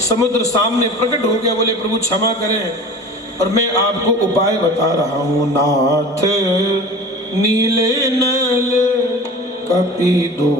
समुद्र सामने प्रकट हो गया। बोले प्रभु क्षमा करें और मैं आपको उपाय बता रहा हूं। नाथ नीले नल कपि दो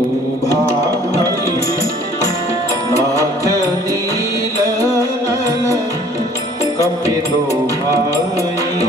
भाई, नाथ नील नल कपि दो भाई,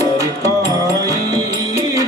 हरिकाई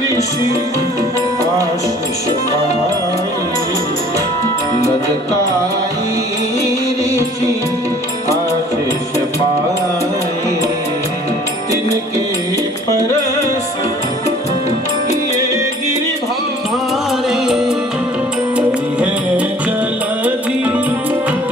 ऋषि आशीष पाई, ललकाई ऋषि आशीष पाई, तिनके परस किए गिरि भारे, हरि है जलधि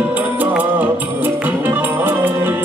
प्रताप तुम्हारे,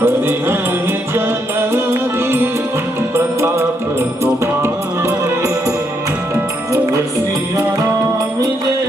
हरि है जलधि प्रताप तुम्हारे। जय सिया राम जय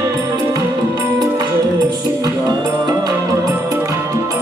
जय सिया राम,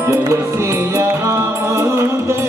जय सिया राम जय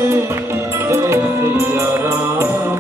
जय सिया राम।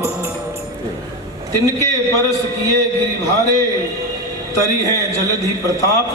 तिनके परस किए गिरि भारे, तरी है जलधि प्रताप।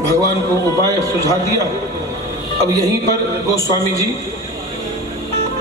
भगवान को उपाय सुझा दिया। अब यहीं पर गोस्वामी जी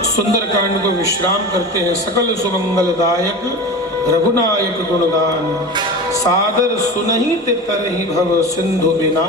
सुंदरकांड को विश्राम करते हैं। सकल सुमंगलदायक रघुनायक गुणगान, सादर सुनहि ते तरहि भव सिंधु बिना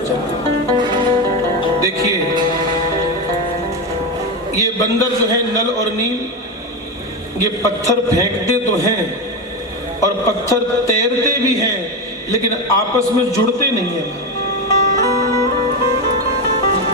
जग। देखिए ये बंदर जो है नल और नील, ये पत्थर फेंकते तो हैं और पत्थर तैरते भी हैं, लेकिन आपस में जुड़ते नहीं हैं।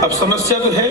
अब समस्या तो है,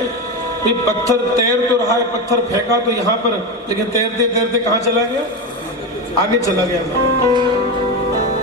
ये पत्थर तैर तो रहा है, पत्थर फेंका तो यहाँ पर, लेकिन तैरते तैरते कहाँ चला गया, आगे चला गया,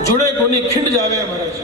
जुड़े को नहीं, खिंड जा गया महाराज।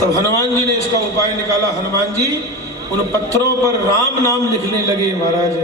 तब हनुमान जी ने इसका उपाय निकाला। हनुमान जी उन पत्थरों पर राम नाम लिखने लगे महाराज,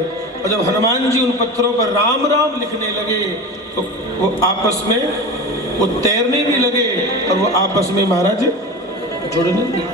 और जब हनुमान जी उन पत्थरों पर राम राम लिखने लगे तो वो आपस में वो तैरने भी लगे और वो आपस में महाराज जुड़ने लगे।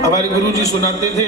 हमारे गुरुजी सुनाते थे,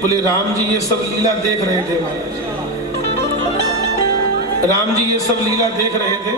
बोले राम जी ये सब लीला देख रहे थे महाराज। राम जी ये सब लीला देख रहे थे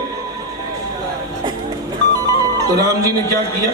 तो राम जी ने क्या किया,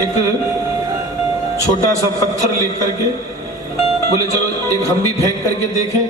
एक छोटा सा पत्थर लेकर के बोले चलो एक हम भी फेंक करके देखें।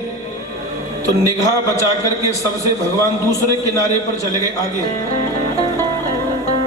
तो निगाह बचा करके सबसे भगवान दूसरे किनारे पर चले गए आगे,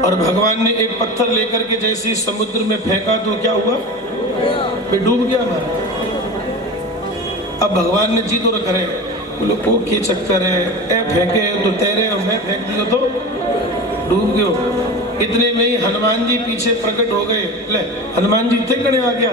और भगवान ने एक पत्थर लेकर के जैसे ही समुद्र में फेंका तो क्या हुआ, फिर डूब गया ना। अब भगवान ने जी तो करे, बोलो को के चक्कर है, ए फेंके तो तैरे और मैं फेंक दियो तो डूब गयो। इतने में ही हनुमान जी पीछे प्रकट हो गए। ले हनुमान जी थे कड़े आ गया,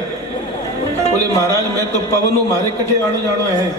बोले महाराज मैं तो पवनों मारे कटे आड़ो जानो है।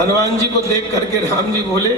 हनुमान जी को देख करके राम जी बोले,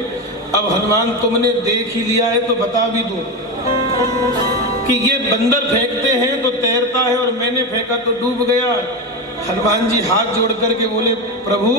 अब हनुमान तुमने देख ही लिया है तो बता भी दो कि ये बंदर फेंकते हैं तो तैरता है और मैंने फेंका तो डूब गया। हनुमान जी हाथ जोड़ करके बोले, प्रभु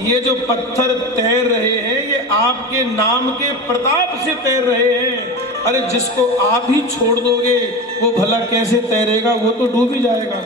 ये जो पत्थर तैर रहे हैं ये आपके नाम के प्रताप से तैर रहे हैं। अरे जिसको आप ही छोड़ दोगे वो भला कैसे तैरेगा, वो तो डूब ही जाएगा।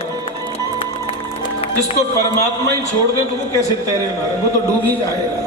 जिसको परमात्मा ही छोड़ दे तो वो कैसे तैरेगा, वो तो डूब ही जाएगा।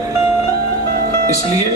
इसलिए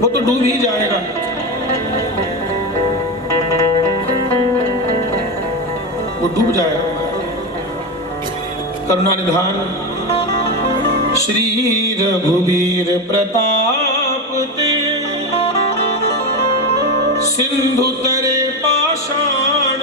वो तो डूब ही जाएगा। वो डूब जाएगा। करुणा निधान श्री रघुवीर प्रताप ते सिंधु तरे पाषाण।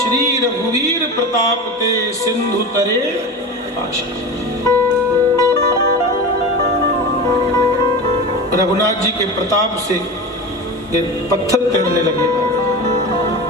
श्री रघुवीर प्रताप ते सिंधु तरे पाषाण। रघुनाथ जी के प्रताप से ये पत्थर तैरने लगे।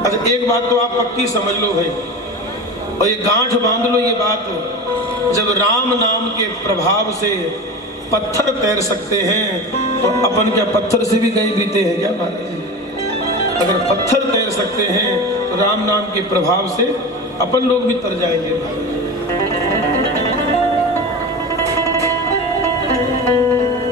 अच्छा एक बात तो आप पक्की समझ लो भाई, और ये गांठ बांध लो ये बात, जब राम नाम के प्रभाव से पत्थर तैर सकते हैं तो अपन क्या पत्थर से भी गए बीते हैं क्या महाराज? अगर पत्थर तैर सकते हैं तो राम नाम के प्रभाव से अपन लोग भी तर जाएंगे।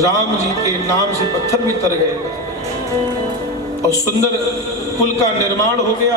राम जी के नाम से पत्थर भी तर गए और सुंदर पुल का निर्माण हो गया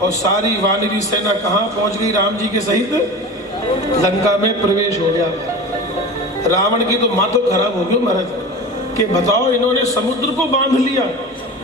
और सारी वानरी सेना कहाँ पहुंच गई, राम जी के सहित लंका में प्रवेश हो गया। रावण की तो माँ तो खराब हो गई महाराज कि बताओ इन्होंने समुद्र को बांध लिया।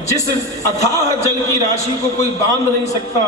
जिस अथाह जल की राशि को कोई बांध नहीं सकता,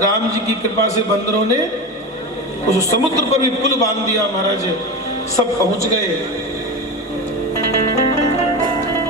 राम जी की कृपा से बंदरों ने उस समुद्र पर भी पुल बांध दिया महाराज। सब पहुंच गए।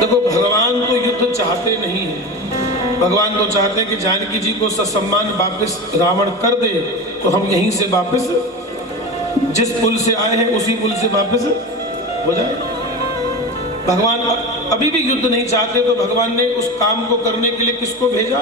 देखो भगवान तो युद्ध चाहते नहीं है, भगवान तो चाहते हैं कि जानकी जी को ससम्मान वापस रावण कर दे तो हम यहीं से वापस जिस पुल से आए हैं उसी पुल से वापस हो जाए। भगवान अभी भी युद्ध नहीं चाहते तो भगवान ने उस काम को करने के लिए किसको भेजा,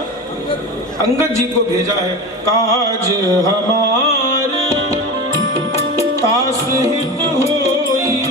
अंगद जी को भेजा है। काज हमार तास हित होई,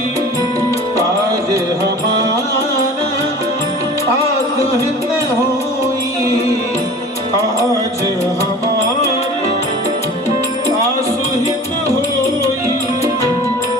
काज हमारा तास हित होई, काज हमार तास हित होई,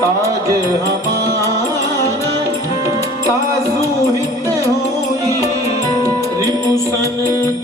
काज हमारा तासु हित होई। रिपुसन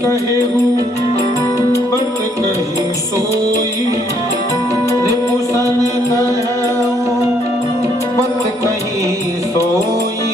कहेहु बत कही सोई, रिपुसन कहूं बत कही सोई।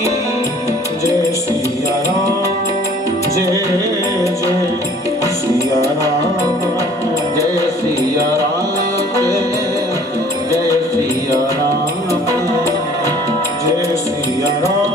जय सिया राम जय जय सिया राम, जय सिया राम जय सिया राम, जय सिया राम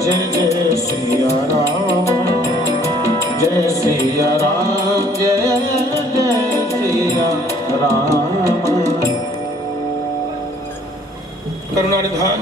जय जय सिया राम, जय सिया राम जय जय सिया राम। करुणा निधान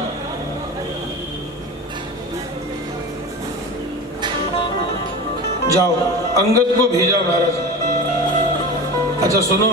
जाओ अंगद को भेजा महाराज। अच्छा सुनो,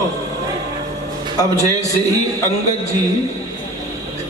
अब जैसे ही अंगद जी,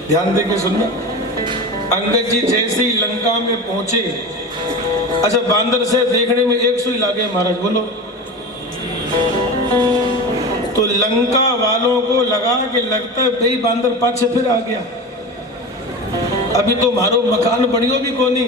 ध्यान देके सुनना, अंगद जी जैसे ही लंका में पहुंचे, अच्छा बांदर से देखने में एक सुई लागे महाराज, बोलो तो लंका वालों को लगा कि लगता है भाई बांदर पाछे फिर आ गया। अभी तो मारो मकान बनियो भी कोनी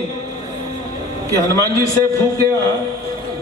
कि हनुमान जी से फूक गया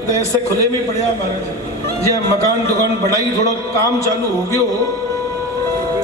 तो ऐसे खुले में पड़िया महाराज जी। मकान दुकान बनाई, थोड़ा काम चालू हो गयो,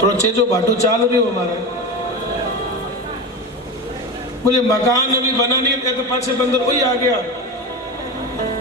थोड़ा चेजो बाटो चाल रहे हो महाराज। बोले मकान अभी बना नहीं है तो पाछे बंदर वही आ गया।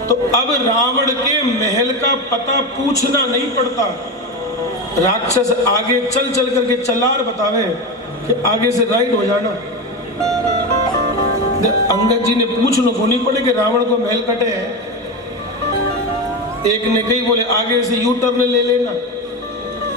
तो अब रावण के महल का पता पूछना नहीं पड़ता, राक्षस आगे चल चल करके चलार बतावे कि आगे से राइट हो जाना। अंगद जी ने पूछना को नहीं पड़े कि रावण को महल कटे है। एक ने कही बोले आगे से यू टर्न ले लेना,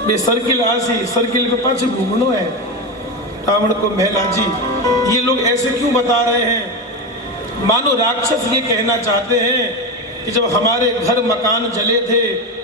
बे सर्किल आसी, सर्किल के पाछे घूमनो है, रावण को महल आजी। ये लोग ऐसे क्यों बता रहे हैं? मानो राक्षस ये कहना चाहते हैं कि जब हमारे घर मकान जले थे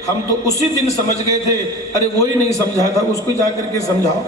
हम तो उसी दिन समझ गए थे। अरे वो ही नहीं समझा था, उसको जाकर के समझाओ।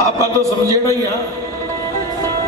आप तो समझे ना यार,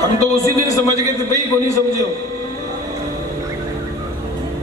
हम तो उसी दिन समझ गए थे, भाई को नहीं समझे हो।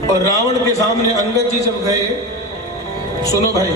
और रावण के सामने अंगद जी जब गए, सुनो भाई,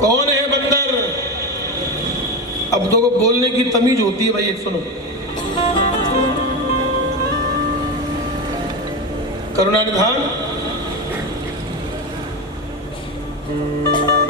कौन है बंदर? अब तो को बोलने की तमीज होती है भाई। एक सुनो, करुणानिधान।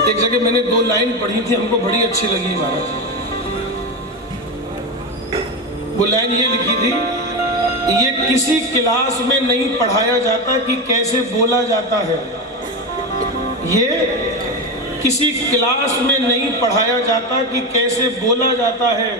एक जगह मैंने 2 लाइन पढ़ी थी, हमको बड़ी अच्छी लगी महाराज। वो लाइन ये लिखी थी, ये किसी क्लास में नहीं पढ़ाया जाता कि कैसे बोला जाता है। ये किसी क्लास में नहीं पढ़ाया जाता कि कैसे बोला जाता है,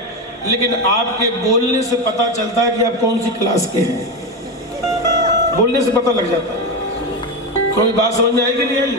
लेकिन आपके बोलने से पता चलता है कि आप कौन सी क्लास के हैं। बोलने से पता लग जाता है। कोई बात समझ में आएगी नहीं आई?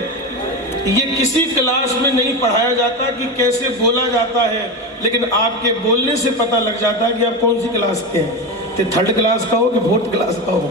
ये किसी क्लास में नहीं पढ़ाया जाता कि कैसे बोला जाता है, लेकिन आपके बोलने से पता लग जाता है कि आप कौन सी क्लास के हैं। तो 3rd क्लास का हो कि 4th क्लास का हो,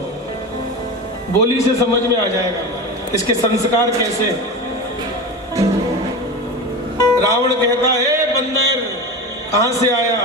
बोली से समझ में आ जाएगा इसके संस्कार कैसे। रावण कहता है बंदर कहां से आया?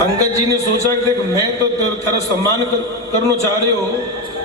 अंगद जी ने सोचा कि देख मैं तो तेरा सम्मान करना चाह रहे हो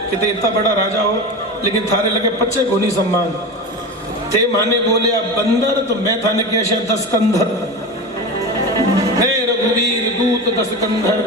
कि ते इतना बड़ा राजा हो, लेकिन थारे लगे पच्चे को नहीं सम्मान थे। माने बोले अब बंदर तो मैं थाने कैसे 10 कंधर, मैं रघुवीर दूत 10 कंधर।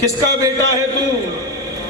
किसका बेटा है तू?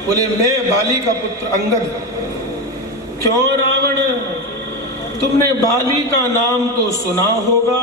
बोले मैं बाली का पुत्र अंगद। क्यों रावण, तुमने बाली का नाम तो सुना होगा?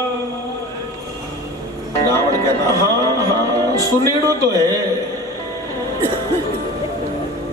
रावण कहता हाँ हाँ सुनेड़ो तो है।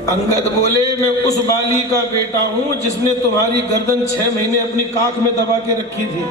अंगद बोले मैं उस बाली का बेटा हूं जिसने तुम्हारी गर्दन 6 महीने अपनी काख में दबा के रखी थी।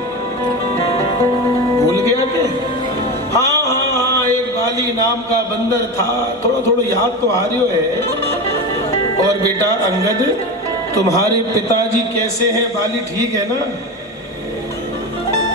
भूल गया क्या? हाँ हाँ हाँ, एक बाली नाम का बंदर था, थोड़ा थोड़ा याद तो आ रही है। और बेटा अंगद, तुम्हारे पिताजी कैसे हैं? बाली ठीक है ना?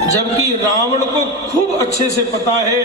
जबकि रावण को खूब अच्छे से पता है,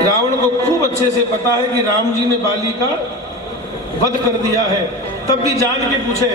रावण को खूब अच्छे से पता है कि राम जी ने बाली का वध कर दिया है, तब भी जान के पूछे।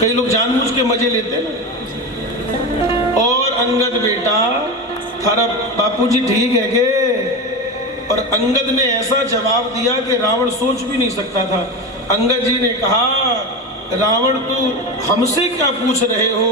कई लोग जानबूझ के मजे लेते हैं ना। और अंगद बेटा थारा बापूजी ठीक है के? और अंगद ने ऐसा जवाब दिया कि रावण सोच भी नहीं सकता था। अंगद जी ने कहा रावण तू हमसे क्या पूछ रहे हो?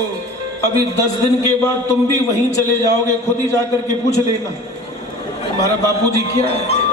अभी 10 दिन के बाद तुम भी वहीं चले जाओगे, खुद ही जाकर के पूछ लेना हमारा बापूजी क्या है।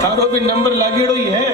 थारो भी नंबर लागेड़ो ही है,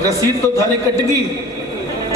रसीद तो थारी कटगी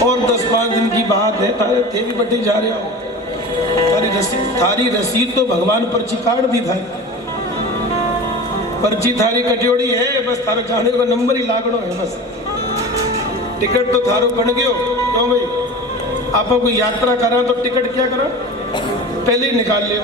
और 10-5 दिन की बात है। थारे थे भी बटे जा रहे हो, थारी रसीद तो भगवान पर्ची काट दी था, पर्ची थारी कटियोड़ी है, बस थारो जाने का नंबर ही लागड़ो है बस। टिकट तो थारो बन गयो। क्यों भाई, आप कोई यात्रा करा तो टिकट क्या करा पहले ही निकाल ले।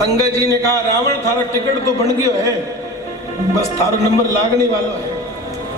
अंगद जी ने कहा रावण थारा टिकट तो बन गयो है, बस थारो नंबर लागने वाला है,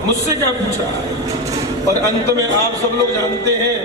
मुझसे क्या पूछ रहा है। और अंत में आप सब लोग जानते हैं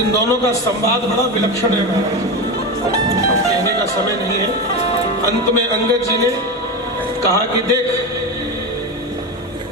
इन दोनों का संवाद बड़ा विलक्षण है महाराज, कहने का समय नहीं है। अंत में अंगद जी ने कहा कि देख,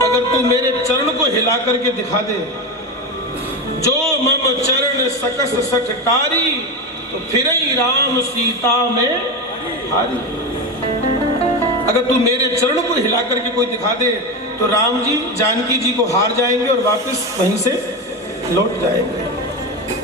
अगर तू मेरे चरण को हिला करके दिखा दे, जो मम चरण सकस सठटारी, तो फिर ही राम सीता में हारी। अगर तू मेरे चरण को हिला करके कोई दिखा दे तो राम जी जानकी जी को हार जाएंगे और वापस वहीं से लौट जाएंगे।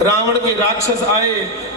रावण के राक्षस आए,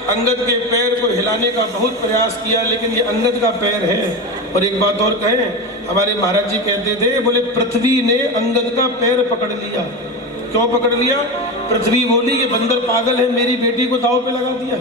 अंगद के पैर को हिलाने का बहुत प्रयास किया, लेकिन ये अंगद का पैर है। और एक बात और कहें, हमारे महाराज जी कहते थे, बोले पृथ्वी ने अंगद का पैर पकड़ लिया। क्यों पकड़ लिया? पृथ्वी बोली ये बंदर पागल है, मेरी बेटी को दांव पे लगा दिया,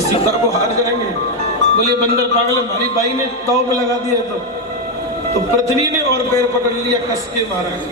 सीता को हार जाएंगे। बोले बंदर पागल है, हमारी बाई ने दांव पे लगा दिया। तो पृथ्वी ने और पैर पकड़ लिया कस के महाराज।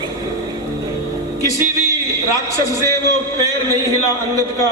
किसी भी राक्षस से वो पैर नहीं हिला अंगद का।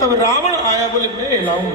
तब रावण आया, बोले मैं हिलाऊं।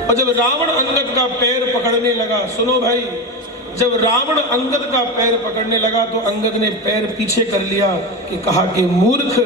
और जब रावण अंगद का पैर पकड़ने लगा, सुनो भाई, जब रावण अंगद का पैर पकड़ने लगा तो अंगद ने पैर पीछे कर लिया कि कहा कि मूर्ख,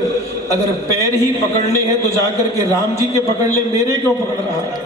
अगर पैर ही पकड़ने हैं तो जाकर के राम जी के पकड़ ले, मेरे क्यों पकड़ रहा है?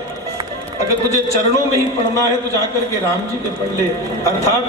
अगर तुझे चरणों में ही पढ़ना है तो जाकर के राम जी के पढ़ ले। अर्थात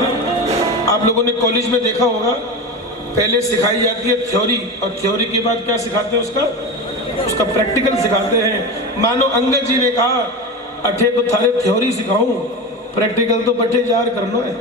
आप लोगों ने कॉलेज में देखा होगा, पहले सिखाई जाती है थ्योरी, और थ्योरी के बाद क्या सिखाते हैं? उसका प्रैक्टिकल सिखाते हैं। मानो अंगद जी ने कहा, अठे तो थारे थ्योरी सिखाऊं, प्रैक्टिकल तो बटे जार करना है।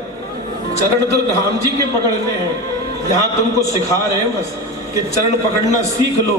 चरण तो राम जी के पकड़ने हैं। यहाँ तुमको सिखा रहे हैं बस कि चरण पकड़ना सीख लो।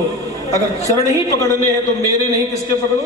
अगर चरण ही पकड़ने हैं तो मेरे नहीं, किसके पकड़ो?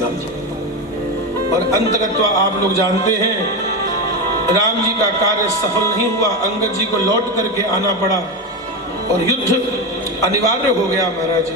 राम जी। और अंतगत आप लोग जानते हैं, राम जी का कार्य सफल नहीं हुआ, अंगद जी को लौट करके आना पड़ा और युद्ध अनिवार्य हो गया। महाराज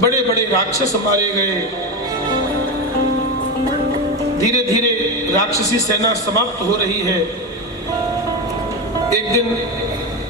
बड़े बड़े राक्षस मारे गए। धीरे धीरे राक्षसी सेना समाप्त हो रही है। एक दिन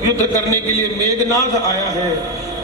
युद्ध करने के लिए मेघनाद आया है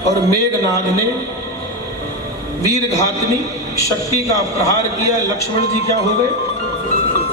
और मेघनाद ने वीरघातनी शक्ति का प्रहार किया। लक्ष्मण जी क्या हो गए?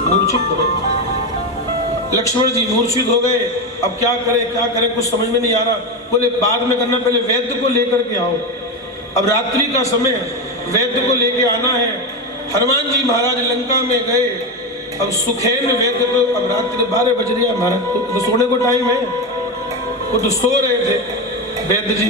मूर्छित हो गए। लक्ष्मण जी मूर्छित हो गए। अब क्या करें कुछ समझ में नहीं आ रहा। बोले बाद में करना, पहले वैद्य को लेकर के आओ। अब रात्रि का समय, वैद्य को लेके आना है। हनुमान जी महाराज लंका में गए। अब सुखेन वैद्य तो अब रात्रि 12 बज रही है महाराज, तो सोने को टाइम है, वो तो सो रहे थे वैद्य जी।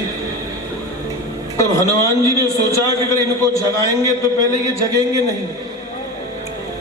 तब हनुमान जी ने सोचा कि अगर इनको जगाएंगे तो पहले ये जगेंगे नहीं,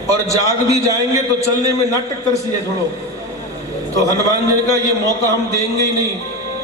और जाग भी जाएंगे तो चलने में नाटक कर सी है थोड़ो। तो हनुमान जी ने कहा ये मौका हम देंगे ही नहीं।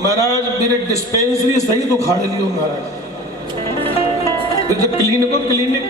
महाराज मेरे डिस्पेंसरी सही तो उखाड़ लियो महाराज। जो क्लिनिक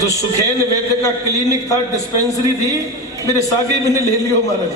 जो सुखेन वैद्य का क्लिनिक था, डिस्पेंसरी थी, मेरे सागे भी ने ले लियो महाराज।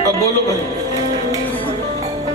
अब बोलो भाई,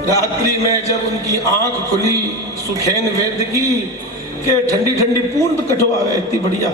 रात्रि में जब उनकी आंख खुली सुखेन वैद्य की, के ठंडी ठंडी पूर्ण कटवावे इतनी बढ़िया,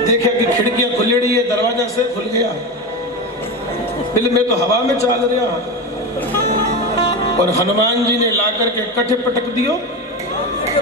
देखा कि खिड़कियां खुलेड़ी है, दरवाजा से खुल गया, बिल में तो हवा में चाल रहा। और हनुमान जी ने लाकर के कठे पटक दियो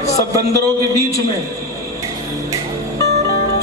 सब बंदरों के बीच में।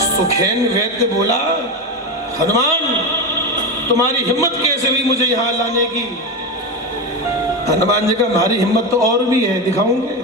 सुखेन वैद्य बोला, हनुमान तुम्हारी हिम्मत कैसे हुई मुझे यहां लाने की? हनुमान जी का हमारी हिम्मत तो और भी है, दिखाऊंगे,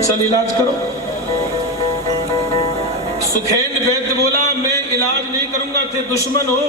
चल इलाज करो। सुखेन वैद्य बोला मैं इलाज नहीं करूंगा, थे दुश्मन हो,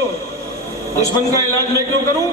दुश्मन का इलाज मैं क्यों करूं?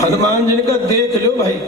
हनुमान जी ने कहा देख लो भाई,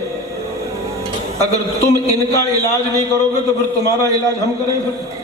अगर तुम इनका इलाज नहीं करोगे तो फिर तुम्हारा इलाज हम करें, फिर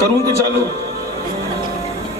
करूं कि चालू।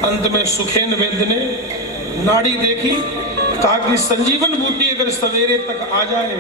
अंत में सुखेन वैद्य ने नाड़ी देखी, कहा कि संजीवन बूटी अगर सवेरे तक आ जाए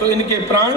तो इनके प्राण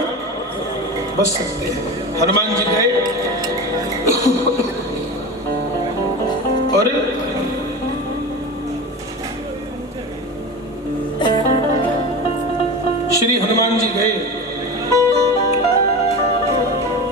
बच सकते हैं। हनुमान जी गए और श्री हनुमान जी गए।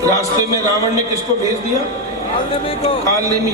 रास्ते में रावण ने किसको भेज दिया? कालनेमी।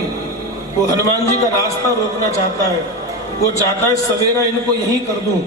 वो हनुमान जी का रास्ता रोकना चाहता है। वो चाहता है सवेरा इनको यहीं कर दूं,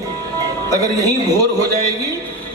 अगर यहीं भोर हो जाएगी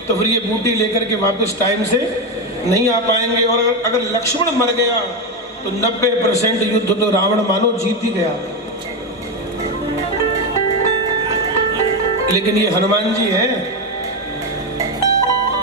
तो फिर ये बूटी लेकर के वापस टाइम से नहीं आ पाएंगे। और अगर लक्ष्मण मर गया तो 90% युद्ध तो रावण मानो जीत ही गया। लेकिन ये हनुमान जी है,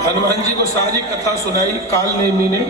हनुमान जी को सारी कथा सुनाई कालनेमी ने।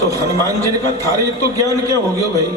तो हनुमान जी ने कहा थारे ये तो ज्ञान क्या हो गया भाई?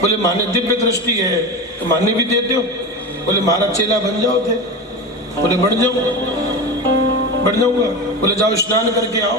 बोले माने दिव्य दृष्टि है तो माने भी देते हो। बोले महाराज चेला बन जाओ थे। बोले बढ़ जाऊंगा। बोले जाओ स्नान करके आओ।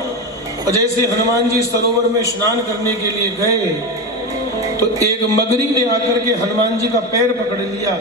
और जैसे हनुमान जी सरोवर में स्नान करने के लिए गए तो एक मगरी ने आकर के हनुमान जी का पैर पकड़ लिया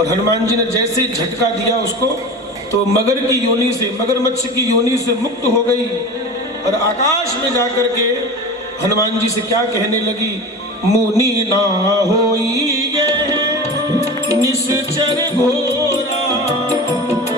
और हनुमान जी ने जैसे झटका दिया उसको तो मगर की योनि से, मगरमच्छ की योनि से मुक्त हो गई और आकाश में जाकर के हनुमान जी से क्या कहने लगी, मुनि ना होई गे निश्चर घोरा,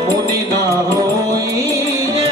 मुनि ना होई गे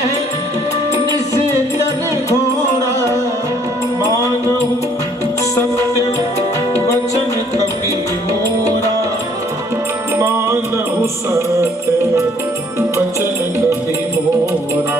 निश्चर घोरा, मानहु सत्य वचन कपि मोरा, मानहु सत्य वचन कपि मोरा,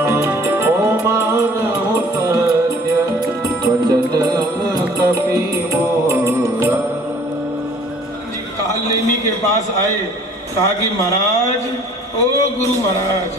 ओ मानहु सत्य वचन कपि मोरा। काल नेमी के पास आए, कहा कि महाराज, ओ गुरु महाराज,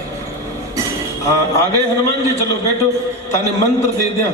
हाँ आ गए हनुमान जी, चलो बैठो, थाने मंत्र दे दिया।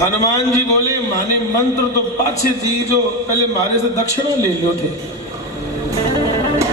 हनुमान जी बोले, माने मंत्र तो पाछे थी, जो पहले मारे से दक्षिणा ले लो थे।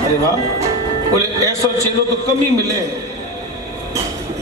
अरे वाह, बोले ऐसा चेलो तो कम ही मिले।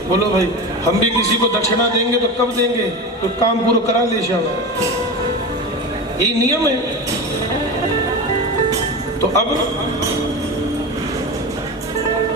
बोलो भाई, हम भी किसी को दक्षिणा देंगे तो कब देंगे, तो काम पूरा करा ले श्यामा, यही नियम है। तो अब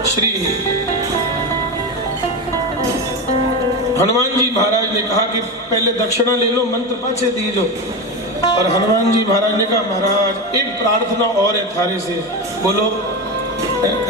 श्री हनुमान जी महाराज ने कहा कि पहले दक्षिणा ले लो, मंत्र पाछे दीजो। और हनुमान जी महाराज ने कहा, महाराज एक प्रार्थना और है थारे से। बोलो,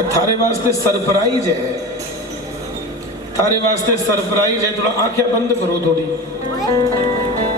थारे वास्ते सरप्राइज है, थारे वास्ते सरप्राइज है, थोड़ा आंखें बंद करो थोड़ी।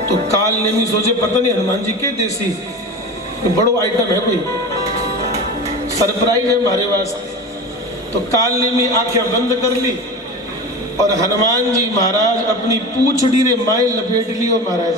तो काल नेमी सोचे, पता नहीं हनुमान जी के देसी बड़ो आइटम है, कोई सरप्राइज है हमारे वास्ते। तो काल नेमी आंखें बंद कर ली और हनुमान जी महाराज अपनी पूंछड़ी रे माए लपेट लियो महाराज,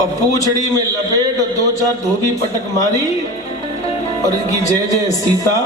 और पूंछड़ी में लपेट और 2-4 धोबी पटक मारी और इनकी जय जय सीता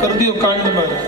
कर दियो कांड मारा,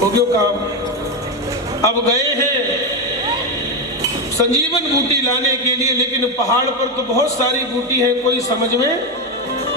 हो गयो काम। अब गए हैं संजीवन बूटी लाने के लिए, लेकिन पहाड़ पर तो बहुत सारी बूटी है, कोई समझ में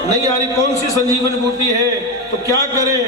नहीं आ रही कौन सी संजीवन बूटी है, तो क्या करें,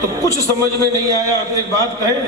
तो कुछ समझ में नहीं आया। तो एक बात कहें,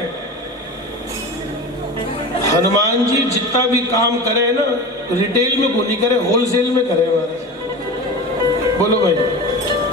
हनुमान जी जितना भी काम करे ना, रिटेल में को नहीं करे, होलसेल में करे महाराज। बोलो भाई,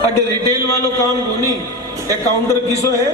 अरे रिटेल वालों काम को नहीं, एक काउंटर किसो है,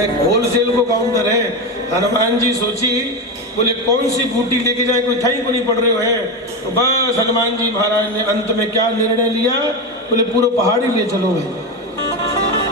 एक होलसेल को काउंटर है। हनुमान जी सोची, बोले कौन सी बूटी लेके जाए, कोई ठाई को नहीं पड़ रहे हो है। तो बस हनुमान जी महाराज ने अंत में क्या निर्णय लिया, बोले पूरा पहाड़ ही ले चलो भाई।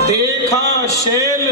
देखा शैल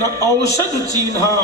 न औषध चीन्हा,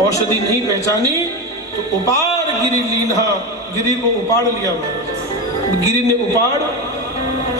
औषधि नहीं पहचानी तो उपाड़ गिरी लीन्हा, गिरी को उपाड़ लिया महाराज। गिरी ने उपाड़,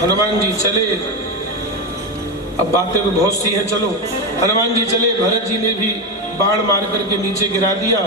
हनुमान जी चले। अब बातें तो बहुत सी हैं, चलो हनुमान जी चले, भरत जी ने भी बाण मार करके नीचे गिरा दिया।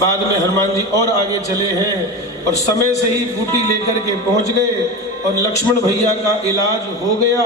बाद में हनुमान जी और आगे चले हैं और समय से ही बूटी लेकर के पहुंच गए और लक्ष्मण भैया का इलाज हो गया।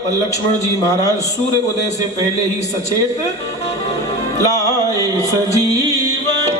और लक्ष्मण जी महाराज सूर्य उदय से पहले ही सचेत, लाए सजीवन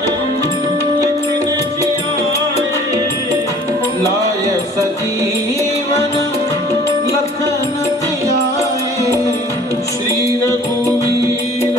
लखन जियाए, लाए सजीवन लखन जियाए, श्री रघुवीर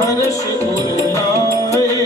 हर्ष उर लाए,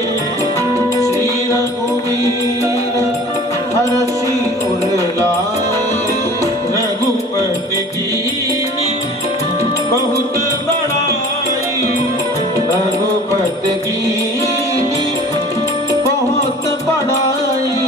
श्री रघुवीर हर्षि उर लाए, रघुपति कीनी बहुत बड़ाई, रघुपति कीनी बहुत बड़ाई,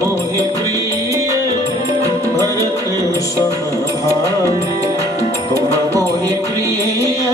मोहि प्रिय भरत सम भाई, तुम मोहि प्रिय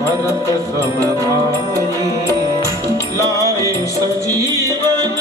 भरत सम भाई, लाए सजीवन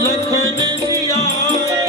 लखन जियाए,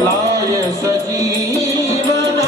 लाए सजीवन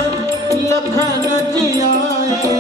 लखन जियाए,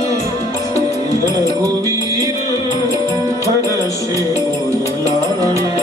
रघुवीर हर्ष उर लाए,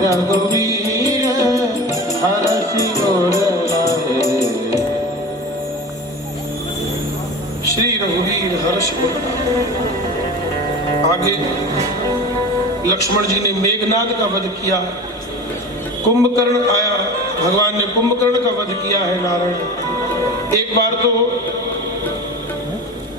रघुवीर हर्षि उर लाए, श्री रघुवीर हर्ष उर लाए। आगे लक्ष्मण जी ने मेघनाद का वध किया, कुंभकर्ण आया, भगवान ने कुंभकर्ण का वध किया है नारायण। एक बार तो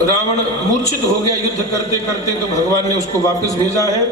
रावण मूर्छित हो गया युद्ध करते करते, तो भगवान ने उसको वापस भेजा है।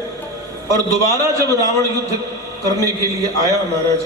और दोबारा जब रावण युद्ध करने के लिए आया महाराज,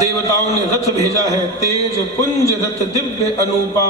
देवताओं ने रथ भेजा है, तेज पुंज रथ दिव्य अनूपा,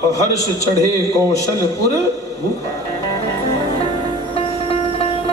और हर्ष चढ़े कौशलपुर भूपा।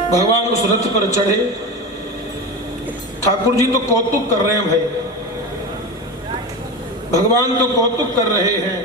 भगवान उस रथ पर चढ़े। ठाकुर जी तो कौतुक कर रहे हैं भाई, भगवान तो कौतुक कर रहे हैं।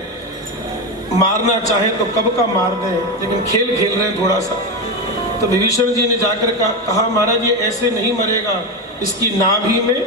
मारना चाहे तो कब का मार दे, लेकिन खेल खेल रहे हैं थोड़ा सा। तो विभीषण जी ने जाकर कहा महाराज ये ऐसे नहीं मरेगा, इसकी नाभि में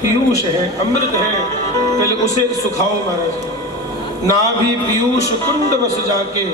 पीयूष है, अमृत है, पहले उसे सुखाओ महाराज। नाभि पीयूष कुंड बस जाके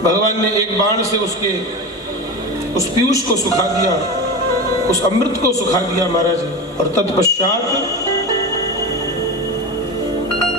भगवान ने एक बाण से उसके उस पीयूष को सुखा दिया, उस अमृत को सुखा दिया महाराज। और तत्पश्चात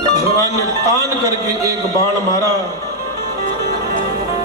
भगवान ने तान करके एक बाण मारा,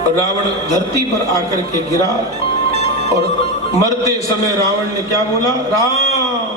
रावण धरती पर आकर के गिरा। और मरते समय रावण ने क्या बोला? राम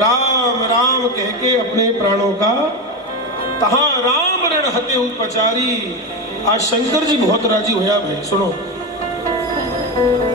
राम राम कह के अपने प्राणों का तहा राम रण हते उपचारी। आज शंकर जी बहुत राजी होया भाई, सुनो।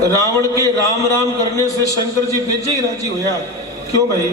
रावण के राम राम करने से शंकर जी बेजे ही राजी होया। क्यों भाई?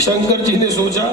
शंकर जी ने सोचा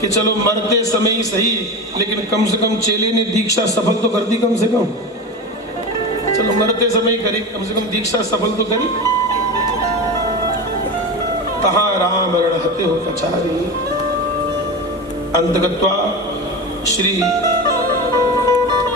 कि चलो मरते समय ही सही, लेकिन कम से कम चेले ने दीक्षा सफल तो कर दी, कम से कम चलो मरते समय ही करी, कम से कम दीक्षा सफल तो करी। तहा राम रण हते हो पचारी। अंतगत्वा श्री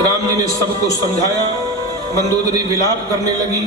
राम जी ने सबको समझाया। मंदोदरी विलाप करने लगी।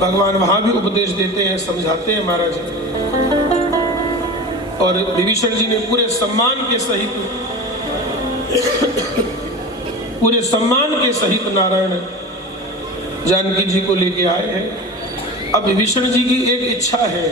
भगवान वहां भी उपदेश देते हैं, समझाते हैं महाराज। और विभीषण जी ने पूरे सम्मान के सहित नारायण जानकी जी को लेके आए हैं। अब विभीषण जी की एक इच्छा है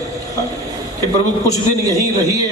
कि प्रभु कुछ दिन यहीं रहिए।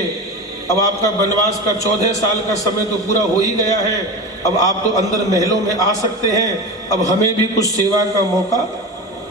अब आपका वनवास का 14 साल का समय तो पूरा हो ही गया है। अब आप तो अंदर महलों में आ सकते हैं, अब हमें भी कुछ सेवा का मौका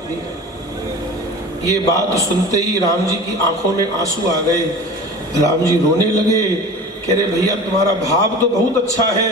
दीजिए। ये बात सुनते ही राम जी की आंखों में आंसू आ गए। राम जी रोने लगे, कह रहे भैया तुम्हारा भाव तो बहुत अच्छा है,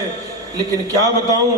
लेकिन क्या बताऊं,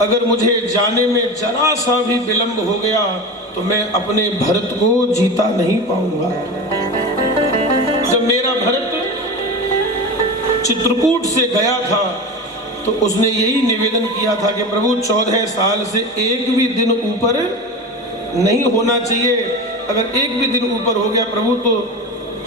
अगर मुझे जाने में जरा सा भी विलंब हो गया तो मैं अपने भरत को जीता नहीं पाऊंगा। जब मेरा भरत चित्रकूट से गया था तो उसने यही निवेदन किया था कि प्रभु 14 साल से एक भी दिन ऊपर नहीं होना चाहिए। अगर एक भी दिन ऊपर हो गया प्रभु तो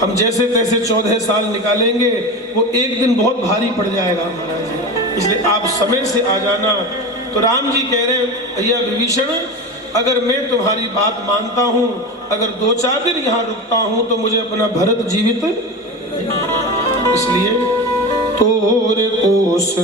हम जैसे तैसे 14 साल निकालेंगे, वो एक दिन बहुत भारी पड़ जाएगा महाराज, इसलिए आप समय से आ जाना। तो राम जी कह रहे भैया विभीषण, अगर मैं तुम्हारी बात मानता हूं, अगर 2-4 दिन यहाँ रुकता हूं तो मुझे अपना भरत जीवित, इसलिए तोरे कोस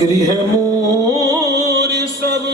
गृह मोर सब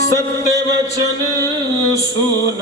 सत्य वचन सुन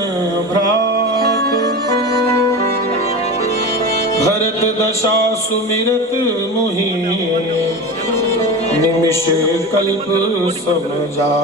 भ्रात। भरत दशा सुमिरत मुहि निमिष कल्प समझा।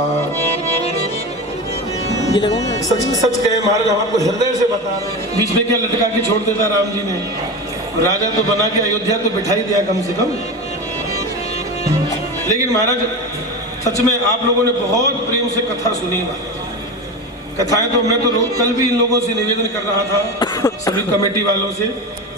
सच सच कहे महाराज, हम आपको हृदय से बता रहे हैं। बीच में क्या लटका के छोड़ देता राम जी ने? राजा तो बना के अयोध्या तो बिठा ही दिया कम से कम। लेकिन महाराज सच में आप लोगों ने बहुत प्रेम से कथा सुनी। कथाएं तो मैं तो कल भी इन लोगों से निवेदन कर रहा था, सभी कमेटी वालों से,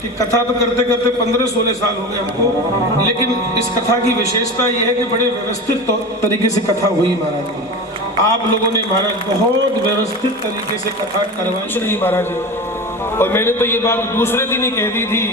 कि कथा तो करते करते 15-16 साल हो गए हमको, लेकिन इस कथा की विशेषता यह है कि बड़े व्यवस्थित तरीके से कथा हुई महाराज की। आप लोगों ने महाराज बहुत व्यवस्थित तरीके से कथा करवाई रही महाराज। और मैंने तो ये बात दूसरे दिन ही कह दी थी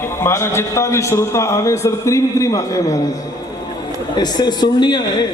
कि महाराज जितना भी श्रोता आवे सब क्रीम क्रीम आ गए महाराज। इससे सुननिया है,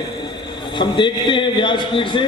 हम देखते हैं व्यासपीठ से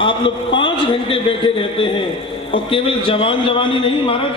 आप लोग 5 घंटे बैठे रहते हैं, और केवल जवानी नहीं महाराज,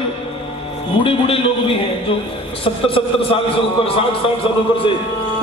बूढ़े लोग भी हैं जो 70 साल से ऊपर, 60 साल ऊपर से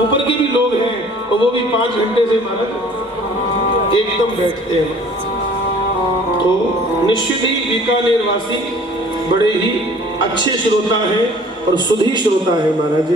ऊपर के भी लोग हैं, और वो भी 5 घंटे से महाराज एकदम बैठते हैं। तो निश्चित ही बीकानेर वासी बड़े ही अच्छे श्रोता है और सुधी श्रोता है महाराज।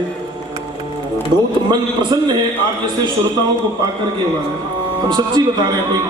बहुत मन प्रसन्न है आप जैसे श्रोताओं को पाकर के महाराज। हम सच्ची बता रहे हैं, कोई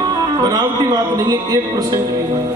बनावटी बात नहीं है, 1% की बात।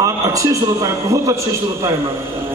आप अच्छे श्रोता है, बहुत अच्छे श्रोता है महाराज।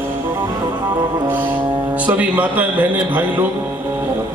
सभी माताएं बहनें भाई लोग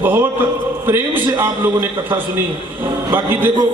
बहुत प्रेम से आप लोगों ने कथा सुनी। बाकी देखो,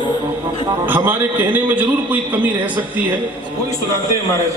हमारे कहने में जरूर कोई कमी रह सकती है, वही सुनाते हैं महाराज।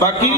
बाकी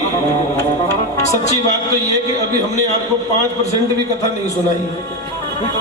सच्ची बात तो ये है कि अभी हमने आपको 5% भी कथा नहीं सुनाई,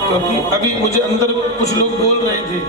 क्योंकि अभी मुझे अंदर कुछ लोग बोल रहे थे,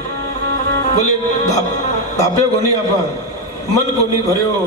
बोले धापे को नहीं आपा, मन को नहीं भरे हो,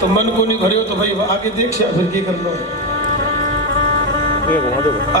तो मन को नहीं भरे हो तो भाई आगे देख से फिर क्या करना है।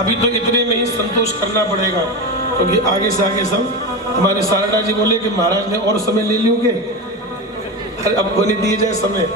अभी तो इतने में ही संतोष करना पड़ेगा, क्योंकि आगे से आगे सब हमारे शारदा जी बोले कि महाराज ने और समय ले लियोगे, अरे अब को नहीं दिए जाए समय,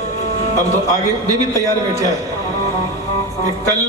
अब तो आगे भी तैयार बैठा है कि कल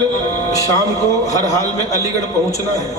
शाम को हर हाल में अलीगढ़ पहुंचना है,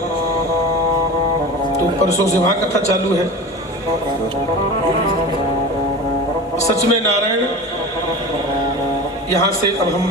तो परसों से वहां कथा चालू है। सच में नारायण, यहाँ से अब हम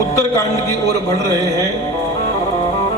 उत्तरकांड की ओर बढ़ रहे हैं।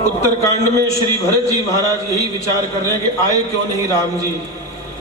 उत्तरकांड में श्री भरत जी महाराज यही विचार कर रहे हैं कि आए क्यों नहीं राम जी,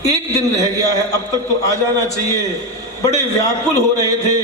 एक दिन रह गया है, अब तक तो आ जाना चाहिए। बड़े व्याकुल हो रहे थे,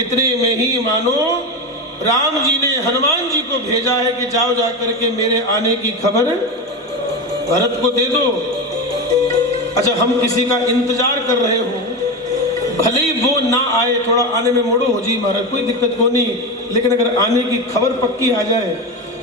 इतने में ही मानो राम जी ने हनुमान जी को भेजा है कि जाओ जाकर के मेरे आने की खबर भरत को दे दो। अच्छा, हम किसी का इंतजार कर रहे हो, भले ही वो ना आए, थोड़ा आने में मोड़ो हो जी महाराज, कोई दिक्कत को नहीं, लेकिन अगर आने की खबर पक्की आ जाए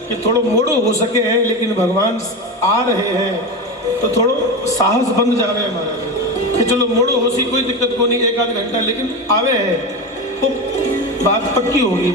कि थोड़ो मोड़ो हो सके है, लेकिन भगवान आ रहे हैं, तो थोड़ो साहस बंद जावे महाराज कि चलो मोड़ो हो सी, कोई दिक्कत को नहीं, एक आध घंटा लेकिन आवे है, तो बात पक्की होगी।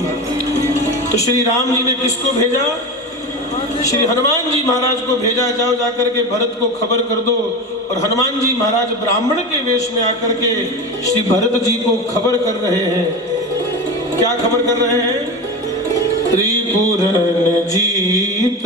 तो श्री राम जी ने किसको भेजा? श्री हनुमान जी महाराज को भेजा, जाओ जाकर के भरत को खबर कर दो। और हनुमान जी महाराज ब्राह्मण के वेश में आकर के श्री भरत जी को खबर कर रहे हैं। क्या खबर कर रहे हैं? त्रिपुरन जीत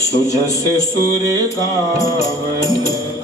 सुजस सुर गावन,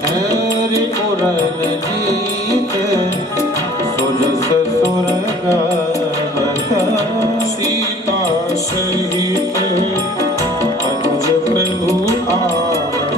त्रिपुरन जीत सुजस सुर गावन, सीता सहित अनुज प्रभु आवत,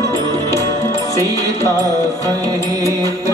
सीता सहित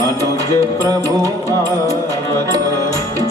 अनुज प्रभु आवत,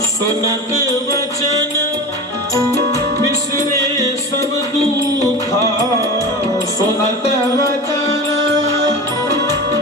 सुनत वचन बिसरे सब दुखा, सुनत वचन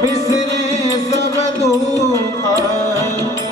बिसरे सब दुखा,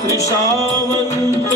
त्रिशावंत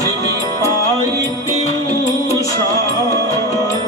जिमि पाई पीयूषा,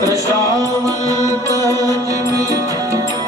त्रिशावंत जिमि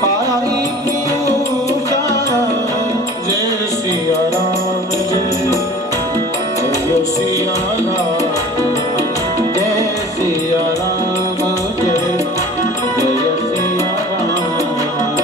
पाई पीयूषा, जय सिया राम जय सिया राम, जय सिया राम जय जय सिया राम।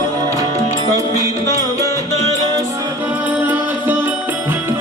कपि तव दरस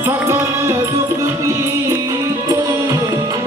सकल दुख बीते,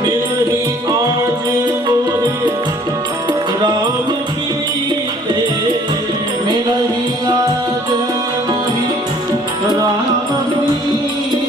मिलहि आज मोहि राम प्रीते, मिलहि आज मोहि राम प्रीति,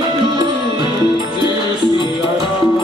जय सिया राम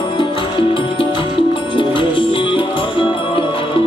जय सिया राम,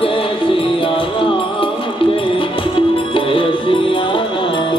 जय सिया राम जय जय सिया राम।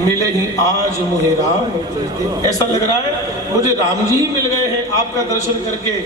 मिले ही आज मुझे राम प्रीते। ऐसा लग रहा है मुझे राम जी ही मिल गए हैं आपका दर्शन करके,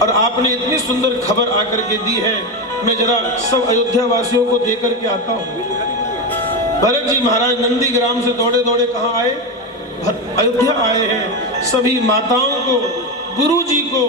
और आपने इतनी सुंदर खबर आकर के दी है। मैं जरा सब अयोध्या वासियों को दे करके आता हूँ। भरत जी महाराज नंदी ग्राम से दौड़े दौड़े कहाँ आए? अयोध्या आए हैं। सभी माताओं को, गुरु जी को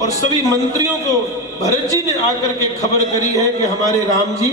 और सभी मंत्रियों को भरत जी ने आकर के खबर करी है कि हमारे राम जी।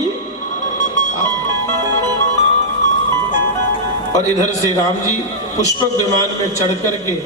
और इधर से राम जी पुष्पक विमान में चढ़ करके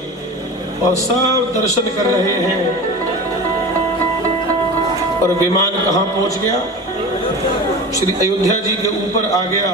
और सब दर्शन कर रहे हैं। और विमान कहाँ पहुंच गया? श्री अयोध्या जी के ऊपर आ गया।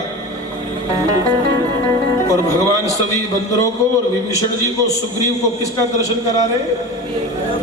और भगवान सभी बंदरों को और विभीषण जी को, सुग्रीव को किसका दर्शन करा रहे?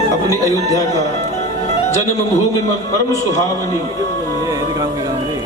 अपनी अयोध्या का। जन्मभूमि में परम सुहावनी,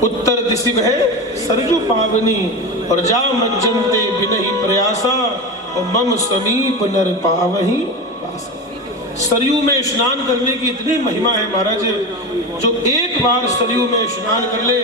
उत्तर दिशि है सरजू पावनी, और जा मज्जनते बिनहि प्रयासा, और मम समीप नर पावहि पासा। सरयू में स्नान करने की इतनी महिमा है महाराज, जो एक बार सरयू में स्नान कर ले,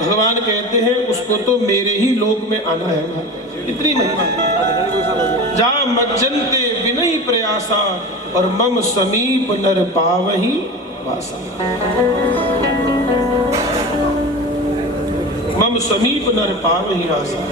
भगवान कहते हैं उसको तो मेरे ही लोक में आना है। इतनी महिमा है। जा मज्जनते बिनहि प्रयासा, और मम समीप नर पावहि वासना। मम समीप नर पावहि आसा।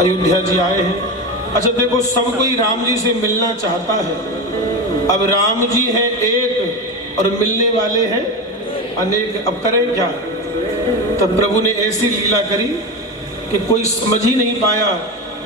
अयोध्या जी आए हैं। अच्छा देखो, सब कोई राम जी से मिलना चाहता है। अब राम जी हैं एक और मिलने वाले हैं अनेक। अब करें क्या? तब प्रभु ने ऐसी लीला करी कि कोई समझ ही नहीं पाया।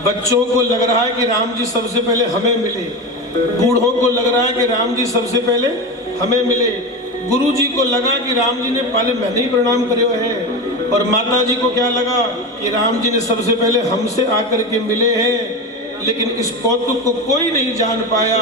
बच्चों को लग रहा है कि राम जी सबसे पहले हमें मिले, बूढ़ों को लग रहा है कि राम जी सबसे पहले हमें मिले, गुरु जी को लगा कि राम जी ने पहले मैंने ही प्रणाम करो है, और माता जी को क्या लगा कि राम जी ने सबसे पहले हमसे आकर के मिले हैं। लेकिन इस कौतुक को कोई नहीं जान पाया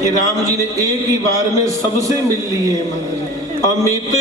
कि राम जी ने एक ही बार में सबसे मिल लिए। महाराज अमित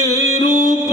रूप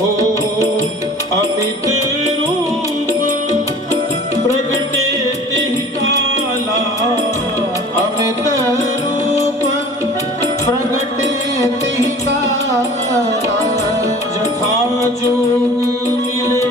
हो, अमित रूप प्रगटे तिहि काला, अमित रूप प्रगटे तिहि काला, जथा जोग मिले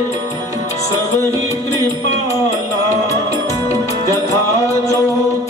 सब ही कृपाला, जथा जोग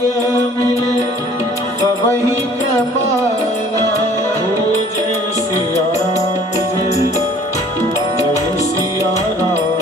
मिले सब ही कृपाला। हो जय सिया राम, जय सिया राम,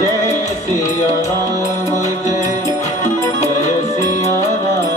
जय सिया राम, जय सिया राम।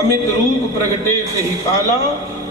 अमित रूप प्रगटे तिहि काला,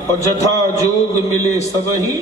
और जथा जोग मिले सब ही।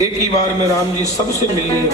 एक ही बार में राम जी सबसे मिल लिए।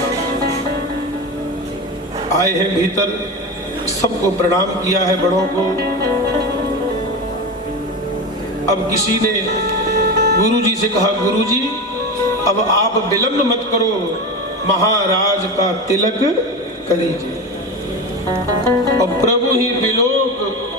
आए हैं भीतर, सबको प्रणाम किया है, बड़ों को। अब किसी ने गुरु जी से कहा, गुरु जी अब आप विलंब मत करो, महाराज का तिलक करीजिए। और प्रभु ही विलोक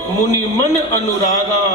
मुनि मन अनुरागा,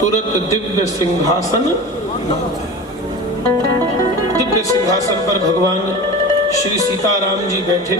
तुरंत दिव्य सिंहासन। दिव्य सिंहासन पर भगवान श्री सीताराम जी बैठे।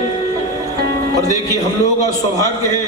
और देखिए, हम लोगों का सौभाग्य है,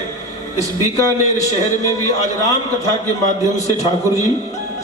इस बीकानेर शहर में भी आज राम कथा के माध्यम से ठाकुर जी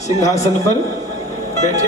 सिंहासन पर बैठे।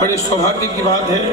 बड़े सौभाग्य की बात है,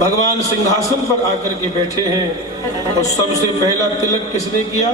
भगवान सिंहासन पर आकर के बैठे हैं। और सबसे पहला तिलक किसने किया?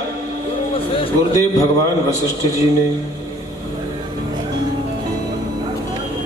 गुरुदेव भगवान वशिष्ठ जी ने।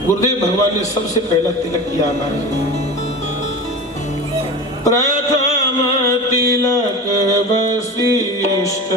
गुरुदेव भगवान ने सबसे पहला तिलक किया। प्रथम तिलक वशिष्ठ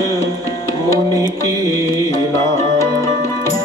मुनि कीना,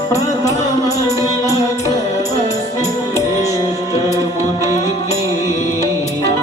प्रथम तिलक वशिष्ठ मुनि कीना,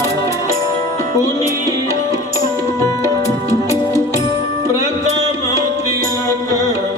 मुनि प्रथम तिलक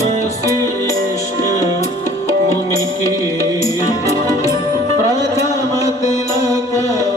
वशिष्ठ मुनि कीना, प्रथम तिलक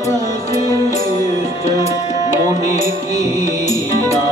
वशिष्ठ मुनि कीना,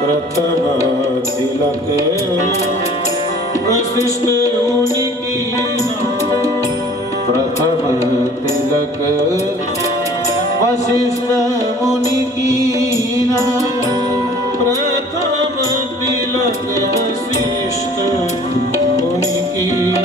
प्रथम तिलक वशिष्ठ मुनि कीना, प्रथम तिलक वशिष्ठ मुनि कीना, प्रथम तिलक वशिष्ठ मुनि कीना,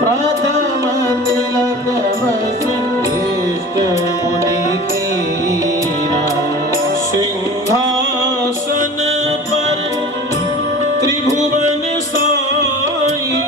प्रथम तिलक वशिष्ठ मुनि कीना, सिंहासन पर त्रिभुवन साई,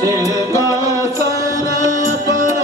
सिंहासन पर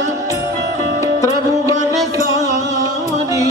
त्रिभुवन साई,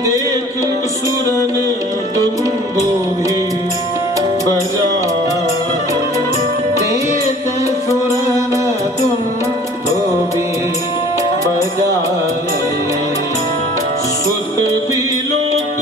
देख सुरन दुंदुभि बजाए, देख सुरन दुंदुभि बजाए, सुत बिलोक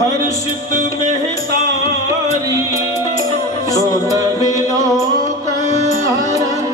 हर्षित मेहतारी, सुत बिलोक हरण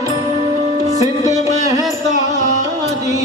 सिद्ध महतारी,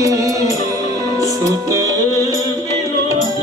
सुत बिलोक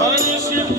हर्षित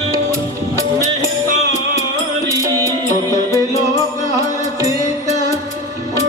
मेहतारी, सुत बिलोक हर्षित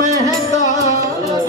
महतारी,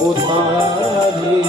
उतारी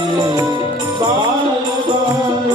बार बार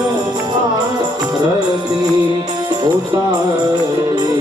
आरती उतारी,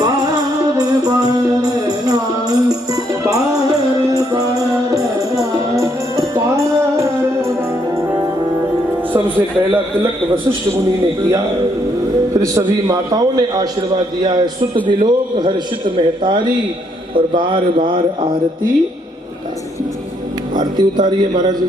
बार बार बार बार बार सबसे पहला तिलक वशिष्ठ मुनि ने किया, फिर सभी माताओं ने आशीर्वाद दिया है। सुत विलोक हर्षित महतारी, और बार बार आरती उतारी है महाराज जी।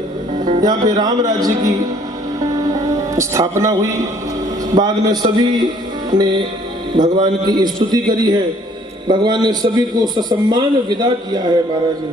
यहाँ पे राम राज्य की स्थापना हुई, बाद में सभी ने भगवान की स्तुति करी है, भगवान ने सभी को ससम्मान विदा किया है महाराज जी।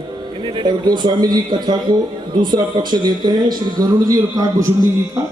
और गोस्वामी जी कथा को दूसरा पक्ष देते हैं। श्री गरुड़ जी और काकभुशुंडी जी का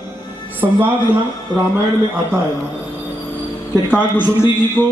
संवाद यहाँ रामायण में आता है महाराज कि काकभुशुंडी जी को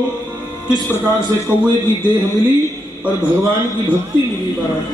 किस प्रकार से कौवे की देह मिली और भगवान की भक्ति मिली महाराज।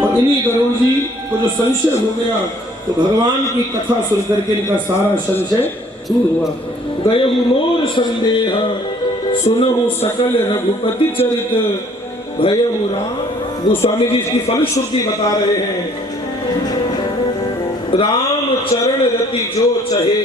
और इन्हीं गरुड़ जी को जो संशय हो गया तो भगवान की कथा सुनकर के इनका सारा संशय दूर हुआ। गयहु मोर संदेह सुनहु सकल रघुपति चरित, भयहु राम। गोस्वामी जी इसकी फलश्रुति बता रहे हैं। राम चरण रति जो चहे,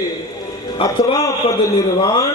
अथवा पद निर्वाण,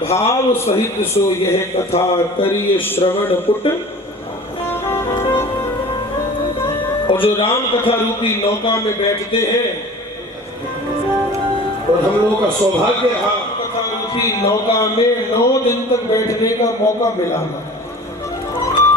भाव सहित सो यह कथा करिए श्रवण पुट। और जो राम कथा रूपी नौका में बैठते हैं, और हम लोगों का सौभाग्य रहा कथा रूपी नौका में 9 दिन तक बैठने का मौका मिला।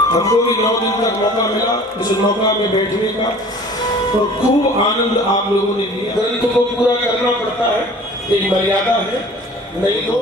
हमको भी 9 दिन तक मौका मिला इस नौका में बैठने का, और खूब आनंद आप लोगों ने लिया। ग्रंथ को पूरा करना पड़ता है, एक मर्यादा है, नहीं तो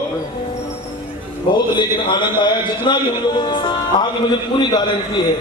बहुत, लेकिन आनंद आया जितना भी हम लोगों को। आज मुझे पूरी गारंटी है,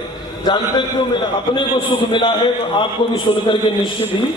जानते क्यों मिला? अपने को सुख मिला है तो आपको भी सुनकर के निश्चित ही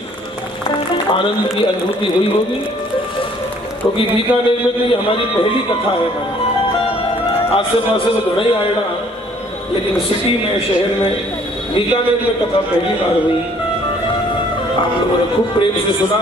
आनंद की अनुभूति हुई होगी, क्योंकि बीकानेर में तो ये हमारी पहली कथा है। आसे पासे तो घड़ा ही आएगा, लेकिन सिटी में, शहर में, बीकानेर में कथा पहली बार हुई। आप लोगों ने खूब प्रेम से सुना।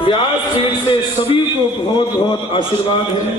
व्यास जी से सभी को बहुत बहुत आशीर्वाद है।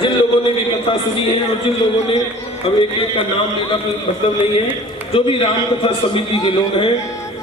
जिन लोगों ने भी कथा सुनी है और जिन लोगों ने, अब एक एक का नाम लेना कोई मतलब नहीं है, जो भी राम कथा समिति के लोग हैं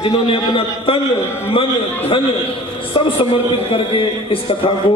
जिन्होंने अपना तन मन धन सब समर्पित करके इस कथा को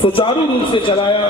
सुचारू रूप से चलाया,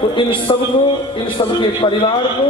तो इन सबको, इन सबके परिवार को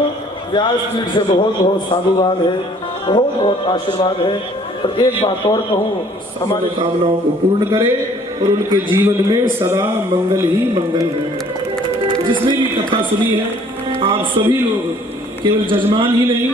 व्यास जी से बहुत बहुत साधुवाद है, बहुत बहुत आशीर्वाद है। और एक बात और कहूँ, हमारी कामनाओं को पूर्ण करे और उनके जीवन में सदा मंगल ही मंगल हो। जिसने भी कथा सुनी है, आप सभी लोग, केवल जजमान ही नहीं,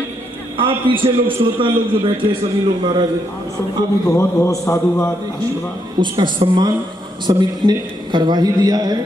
आप पीछे लोग, श्रोता लोग जो बैठे हैं, सभी लोग महाराज, आप सबको भी बहुत बहुत साधुवाद, आशीर्वाद। उसका सम्मान समिति ने करवा ही दिया है।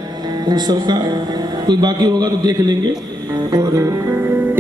उन सबका कोई बाकी होगा तो देख लेंगे। और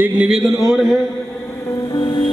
एक निवेदन और है,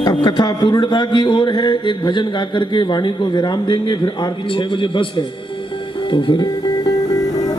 अब कथा पूर्णता की ओर है। एक भजन गा करके वाणी को विराम देंगे, फिर आरती 6 बजे बस है, तो फिर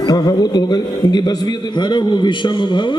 हाँ वो तो हो गई, उनकी बस भी है। तो हरहु विषम भव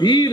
वीर,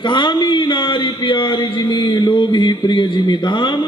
कामी नारी प्यारी जिमी, लोभी प्रिय जिमी दाम,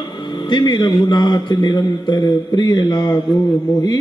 तिमि रघुनाथ निरंतर प्रिय लागो मोही।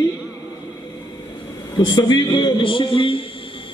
तो सभी को निश्चित ही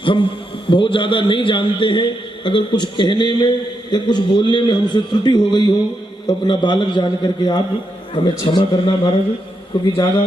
हम बहुत ज्यादा नहीं जानते हैं, अगर कुछ कहने में या कुछ बोलने में हमसे त्रुटि हो गई हो तो अपना बालक जान करके आप हमें क्षमा करना महाराज, क्योंकि ज़्यादा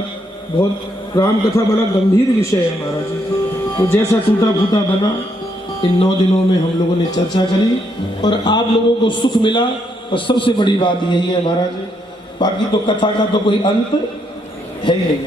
बहुत राम कथा बड़ा गंभीर विषय है महाराज। तो जैसा टूटा फूटा बना, इन 9 दिनों में हम लोगों ने चर्चा करी और आप लोगों को सुख मिला, और सबसे बड़ी बात यही है महाराज। बाकी तो कथा का तो कोई अंत है ही नहीं।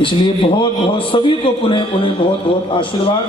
इसलिए बहुत बहुत सभी को पुनः पुनः बहुत बहुत आशीर्वाद।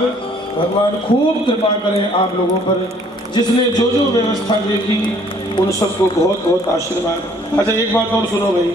भगवान खूब कृपा करें आप लोगों पर। जिसने जो जो व्यवस्था देखी उन सबको बहुत बहुत आशीर्वाद। अच्छा एक बात और सुनो भाई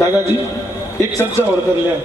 दादा जी, एक चर्चा और कर ले।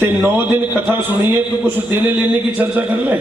थे 9 दिन कथा सुनी है तो कुछ देने लेने की चर्चा कर ले।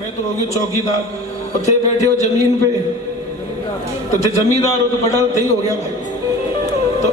मैं तो होगी चौकीदार, और थे बैठे हो जमीन पे, तो थे जमींदार हो तो बड़ा तो ही हो गया भाई। तो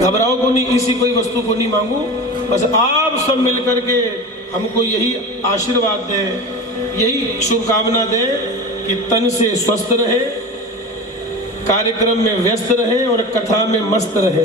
घबराओ को नहीं, किसी कोई वस्तु को नहीं मांगो, बस आप सब मिल करके हमको यही आशीर्वाद दें, यही शुभकामना दें कि तन से स्वस्थ रहे, कार्यक्रम में व्यस्त रहे और कथा में मस्त रहे।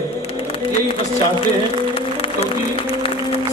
यही बस चाहते हैं, क्योंकि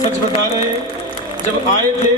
सच बता रहे हैं, जब आए थे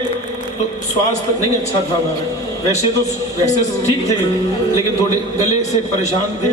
तो स्वास्थ्य नहीं अच्छा था हमारा। वैसे ठीक थे, लेकिन थोड़े गले से परेशान थे।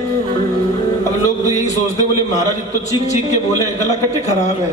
अब लोग तो यही सोचते, बोले महाराज तो चीख चीख के बोले गला कट्टे खराब है।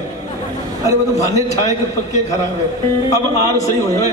अरे वो तो भाने ठाए के पक्के खराब है। अब आर सही हुए,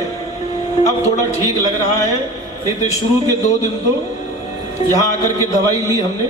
अब थोड़ा ठीक लग रहा है। नहीं तो शुरू के 2 दिन तो यहाँ आकर के दवाई ली हमने,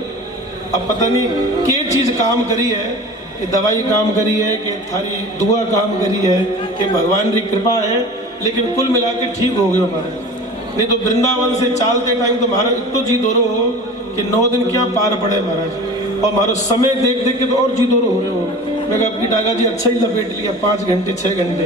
अब पता नहीं क्या चीज़ काम करी है, कि दवाई काम करी है, कि थारी दुआ काम करी है, कि भगवान की कृपा है, लेकिन कुल मिला के ठीक हो गए महाराज। नहीं तो वृंदावन से चालते टाइम तो महाराज इतो जी दो हो कि 9 दिन क्या पार पड़े महाराज, और हमारा समय देख देख के तो और जी दो हो रहे हो। मैं कहा आपकी डागा जी अच्छा ही लपेट लिया, 5 घंटे 6 घंटे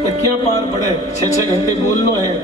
तो क्या पार पड़े, 6-6 घंटे बोलना है।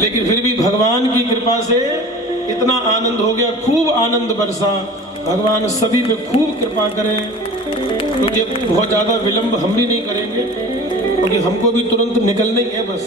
लेकिन फिर भी भगवान की कृपा से इतना आनंद हो गया, खूब आनंद बरसा। भगवान सभी पे खूब कृपा करें, क्योंकि बहुत ज़्यादा विलंब हम भी नहीं करेंगे, क्योंकि हमको भी तुरंत निकलना ही है। बस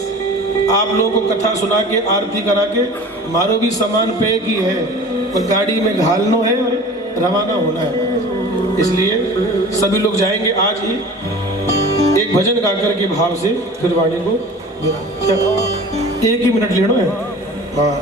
आप लोगों को कथा सुना के आरती करा के हमारो भी सामान पे की है, और गाड़ी में घालना है और रवाना होना है। इसलिए सभी लोग जाएंगे आज ही एक भजन गा कर के भाव से फिर वाणी को क्या 1 ही मिनट लेना है। हाँ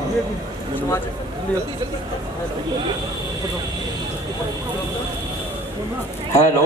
हेलो,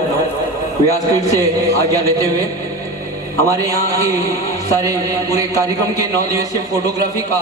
व्यासपीठ से आज्ञा लेते हुए हमारे यहाँ के सारे पूरे कार्यक्रम के 9 दिवसीय फोटोग्राफी का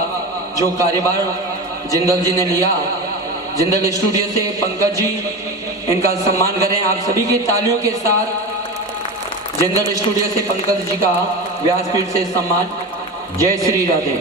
जो कार्यभार जिंदल जी ने लिया, जिंदल स्टूडियो से पंकज जी इनका सम्मान करें आप सभी की तालियों के साथ। जिंदल स्टूडियो से पंकज जी का व्यासपीठ से सम्मान। जय श्री राधे।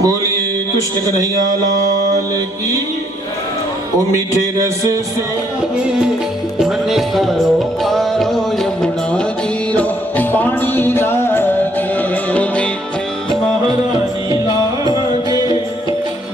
बोलिए कृष्ण कन्हैया लाल की। ओ मीठे रस से मन करो करो यमुना जीरो पानी लागे, ओ मीठे महारानी लागे,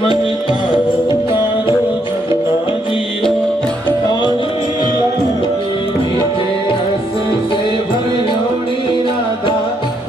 मन करो करो यमुना जीरो पानी लागे। मीठे रस से भरियोड़ी राधा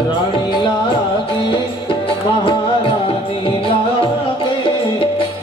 रानी लागे, महारानी लागे।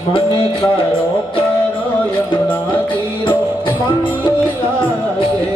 मन करो करो यमुना जीरो पानी लागे।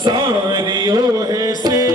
सारियो है से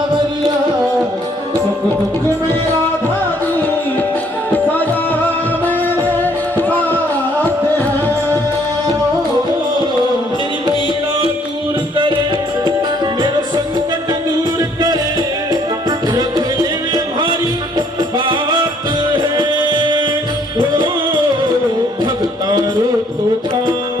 भगतारो तो काम,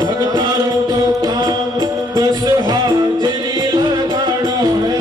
भगतारो तो काम बस हाजरी लगाना है।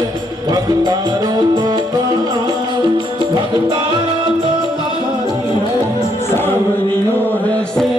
भगतारो तो काम, भगतारो तो काम है। सावरियों है से,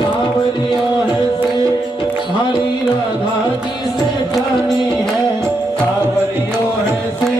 सावरियों है से, हरी राधा की से ठानी है। सावरियों है से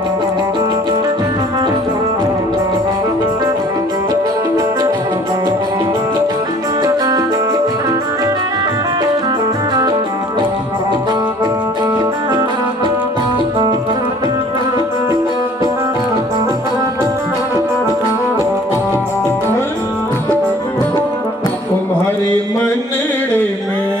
तुम्हारे मनड़े में,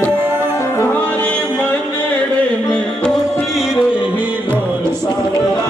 तुम्हारे मनड़े में उठी रही ढोल सावरा,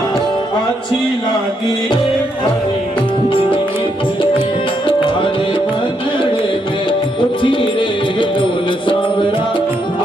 अच्छी लागी रे थारी गीत रे। तुम्हारे मनड़े में उठी रही ढोल सावरा,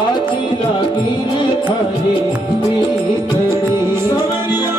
अच्छी लागी रे थारी गीत रे। सावरिया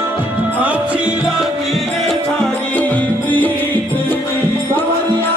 अच्छी लागी रे थारी गीत रे। सावरिया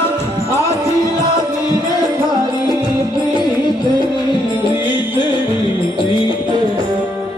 अच्छी लागी रे थारी प्रीत रे।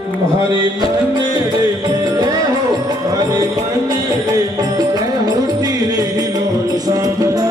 तुम्हारे मनड़े में हो, तुम्हारे मनड़े में उठी रे हिलोल सावरा,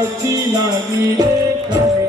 अच्छी लागी रे थारी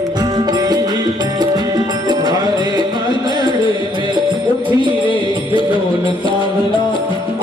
गीत रे। तुम्हारे मनड़े में उठी रे हिलोल सावरा,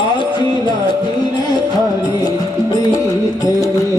अच्छी लागी रे थारी प्रीत रे।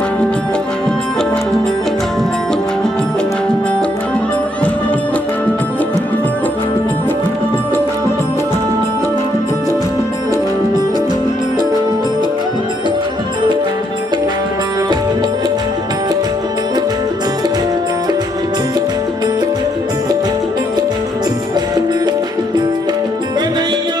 कन्हैया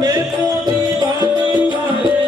मैं तो दीवानी थारे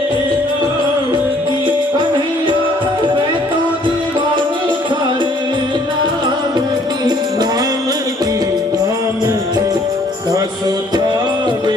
नाम की, कन्हैया मैं तो दीवानी थारे नाम की। नाम की, नाम की कसो थावे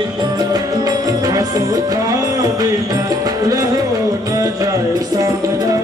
बिना रहो न जाए सावरा,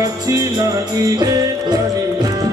अच्छी लागी रे थारी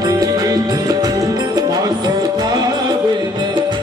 गीत रे। कसो थावे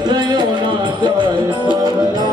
रहो न जाए सावरा,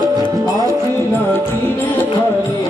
अच्छी लागी रे थारी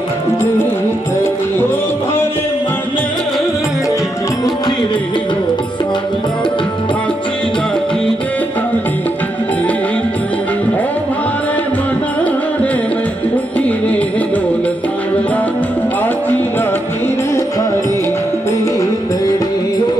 गीत रे। ओ भारे मनड़े में उठी रही हो सावरा, अच्छी लागी रे थारी गीत रे। ओ भारे मनड़े में उठी रही डोल सावरा, अच्छी लागी रे थारी गीत रे। ओ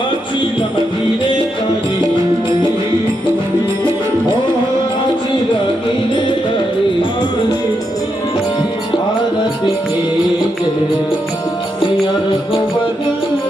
अच्छी लागी रे थारी गीत रे। ओ अच्छी लागी रे थारी गीत रे। आरती की जय सिया रघुवर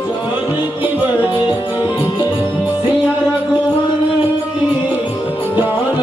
जान की बरती, सिया रघुवर की जान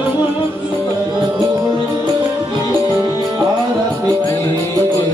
आरती की जय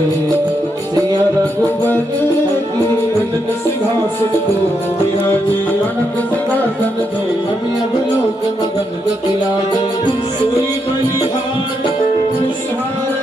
सिया रघुवर की। कनक सिंहासन को विराजे, कनक सिंहासन को अभी अवलोक मगन गति लागे। सोई बलिहार खुशहार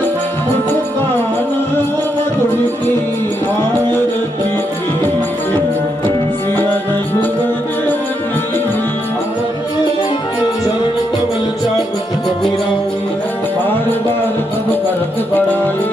मुस्कान मधुर की आरती की सिया रघुवर की। चरण कमल चापत कबीराई, बार बार कब करत बड़ाई।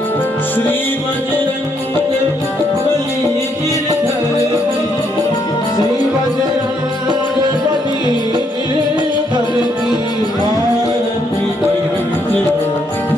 श्री बजरंग बली गिरधर की, श्री बजरंग बली गिरधर की आरती कीजिए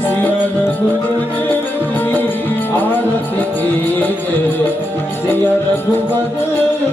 सिया रघुवर की। आरती कीजिए सिया रघुवर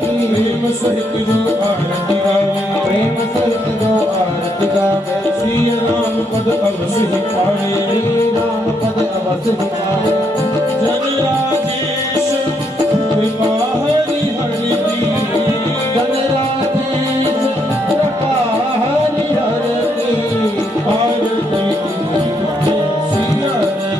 की। प्रेम सहित जो आरती गावे, प्रेम सहित जो आरती गावे। श्री राम पद अवश्य पावे, श्री राम पद अवश्य पावे। जन राजे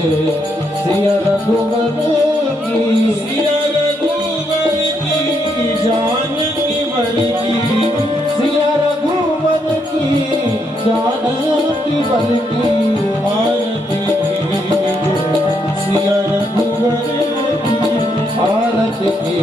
जय सिया रघुवर की सिया रघुवर की जानकी वर की सिया रघुवर की जानकी वर की आरती सिया रघुवर की आरती की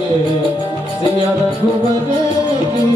जय सिया रघुवर की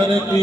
आरती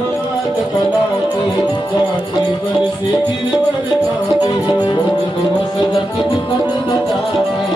हाथ पलाती जाति वर से गिरवर खाते रोज दिवस जटित तन न जाने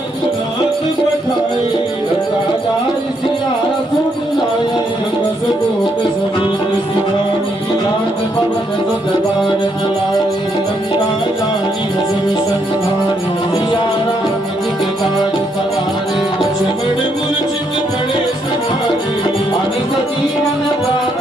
रघुनाथ पठाए गंगाधार सिया सुन लाए बस गोप समेत सिवानी राज पवन सुध बार चलाए गंगा जानी सब संभारे सिया राम जी के काज सवारे लक्ष्मण मूर्छित खड़े सवारे अनित जीवन प्राण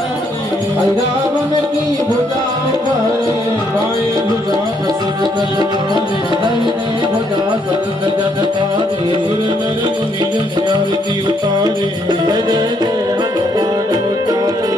रावण की भुजा भरे बाएं भुजा प्रसन्न कल्याणे दाहिने भुजा सत जन तारे सुर नर मुनि जन आरती उतारे जय जय जय हनुमान उतारे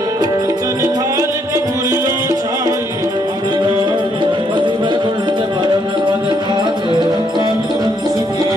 जन धार कपूर लो छाए पति में गुण परम पद खाते काल कंस के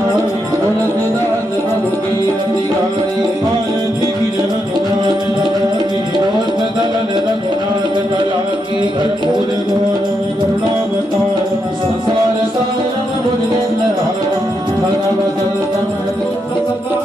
आए तुलसीदास प्रभु की अधिकारी आरती गिर हनुमान लागे रोज दलन रघुनाथ कला की कर्पूर गौरव करुणावतार संसार सारम भुजगेन्द्र हारम भगवत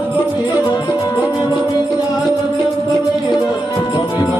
त्वमेव त्वमेव विद्याद्रव्यं त्वमेव त्वमेव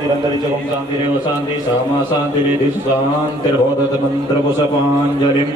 निरंतर जगम शांतिरेव शांति सामा शांतिरेव शांतिर्भवत मंत्रपुष्पांजलिं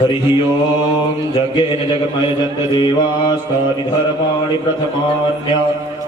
हरिः ओम यज्ञेन जगमय जन्त देवास्तानि धर्माणि प्रथमान्या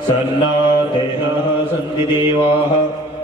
सन्नादेहः सन्ति देवाः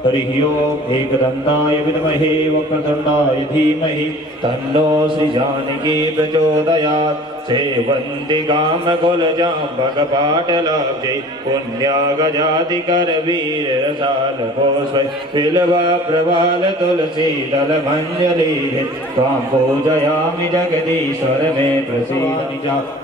हरिः ओम एकदन्ताय विद्महे वक्रतुण्डाय धीमहि तन्नो श्रीजानकी प्रचोदयात् सेवन्ति कामकुलजाम्बकपाटलाब्जै पुण्यागजातिकरवीररसालभोस्वै बिल्वा प्रवाल तुलसीदलमञ्जलिः त्वां पूजयामि जगदीश्वर मे प्रसीद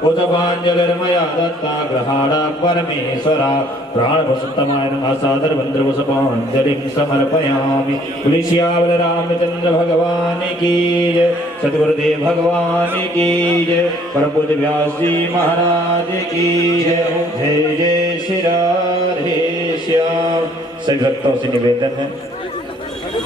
पुष्पाञ्जलिर्मया दत्ता ग्रहाणा परमेश्वरा प्राणवसुत्तमाय नमः सादरवन्द्रपुष्पाञ्जलिं समर्पयामि तुलसियावल रामचंद्र भगवान की जय सद्गुरुदेव भगवान की जय परम पूज्य व्यास जी महाराज की जय जय जय श्री राधे श्याम। सभी भक्तों से निवेदन है,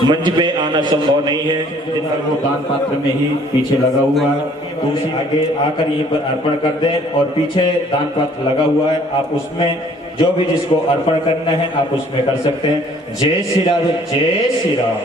मंच पे आना संभव नहीं है जिनका वो दान पात्र में ही पीछे लगा हुआ है, तो उसी आगे आकर यहीं पर अर्पण कर दें। और पीछे दान पात्र लगा हुआ है, आप उसमें जो भी जिसको अर्पण करना है आप उसमें कर सकते हैं। जय श्री राधे जय श्री राम।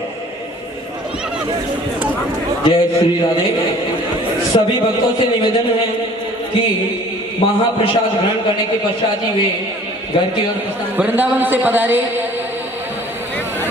जय श्री राधे। सभी भक्तों से निवेदन है कि महाप्रसाद ग्रहण करने के पश्चात ही वे घर की ओर वृंदावन से पधारे।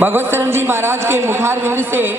भगवत शरण जी महाराज के मुखार बिंद से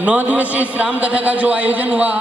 9 दिवसीय श्राम कथा का जो आयोजन हुआ,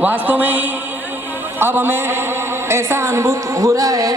वास्तव में ही अब हमें ऐसा अनुभूत हो रहा है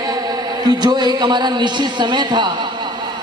कि जो एक हमारा निश्चित समय था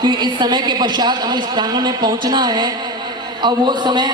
कि इस समय के पश्चात हमें इस प्रांगण में पहुंचना है, अब वो समय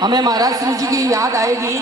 हमें महाराज श्री जी की याद आएगी।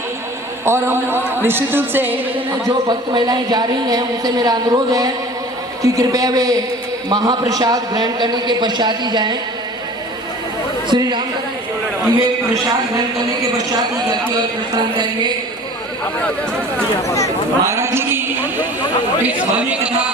और हम निश्चित रूप से जो भक्त महिलाएं जा रही हैं उनसे मेरा अनुरोध है कि कृपया वे महाप्रसाद ग्रहण करने के पश्चात ही जाएं। श्री राम ये प्रसाद ग्रहण करने के पश्चात ही घर की ओर प्रस्थान करेंगे। महाराज जी की इस भव्य कथा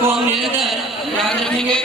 को हम निरंतर याद रखेंगे।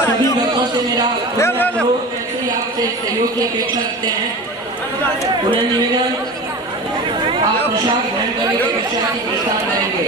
सभी भक्तों से मेरा अनुरोध, ऐसे ही आपसे सहयोग की अपेक्षा रखते हैं। उन्हें निवेदन, आप प्रसाद ग्रहण करने के पश्चात ही प्रस्थान करेंगे।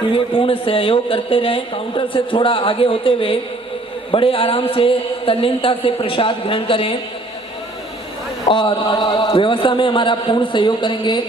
वे पूर्ण सहयोग करते रहे। काउंटर से थोड़ा आगे होते हुए बड़े आराम से तल्लीनता से प्रसाद ग्रहण करें और व्यवस्था में हमारा पूर्ण सहयोग करेंगे।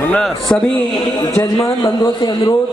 सभी जजमान बंधुओं से अनुरोध,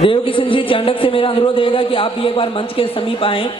देवकी सिंह जी चांडक से मेरा अनुरोध रहेगा कि आप भी एक बार मंच के समीप आएं।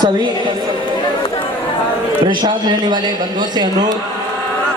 सभी प्रसाद लेने वाले बंधुओं से अनुरोध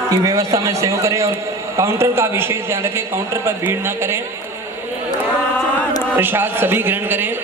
कि व्यवस्था में सहयोग करें और काउंटर का विशेष ध्यान रखें, काउंटर पर भीड़ ना करें, प्रसाद सभी ग्रहण करें।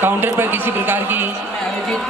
काउंटर पर किसी प्रकार की आयोजित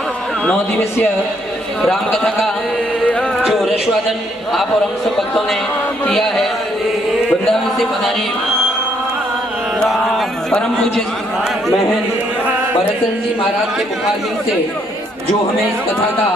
9 दिवसीय रामकथा का जो रसवादन आप और हम सब भक्तों ने किया है, वृंदावन से पधारे परम पूज्य महन भरतचंद्र जी महाराज के मुखारबिंद से जो हमें इस कथा का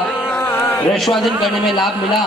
रसवादन करने में लाभ मिला,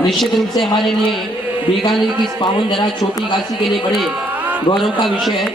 निश्चित रूप से हमारे लिए बीकानेर की इस पावन धरा छोटी काशी के लिए बड़े गौरव का विषय है।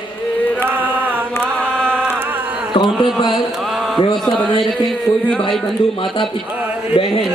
काउंटर पर व्यवस्था बनाए रखें, कोई भी भाई बंधु माता बहन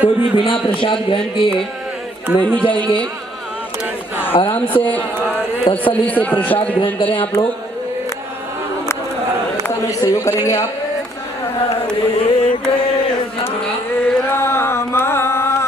कोई भी बिना प्रसाद ग्रहण किए नहीं जाएंगे। आराम से तसल्ली से प्रसाद ग्रहण करें। आप लोग में सहयोग करेंगे। आप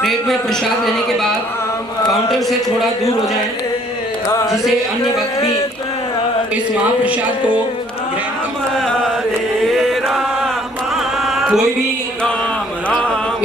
प्लेट में प्रसाद लेने के बाद काउंटर से थोड़ा दूर हो जाएं, जिससे अन्य भक्त भी इस महाप्रसाद को ग्रहण करें। कोई भी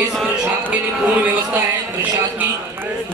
इस प्रसाद के लिए पूर्ण व्यवस्था है प्रसाद की,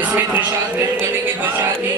इसमें प्रसाद ग्रहण करने के पश्चात ही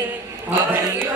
आप रहेंगे।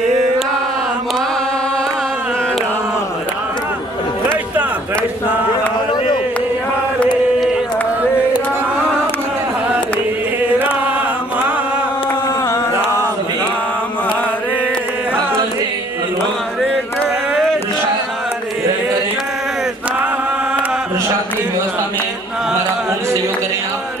प्रसाद की व्यवस्था में हमारा पूर्ण सहयोग करें। आप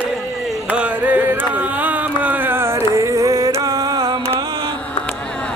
हरे राम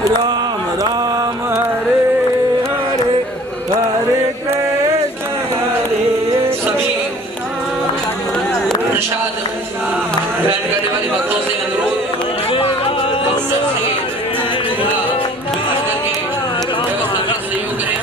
राम राम हरे हरे, हरे कृष्ण हरे। सभी प्रसाद ग्रहण करने वाले भक्तों से अनुरोध, काउंटर से थोड़ा दूर करके व्यवस्था का सहयोग करें।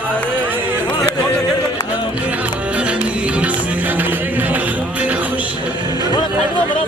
साइड में बड़ा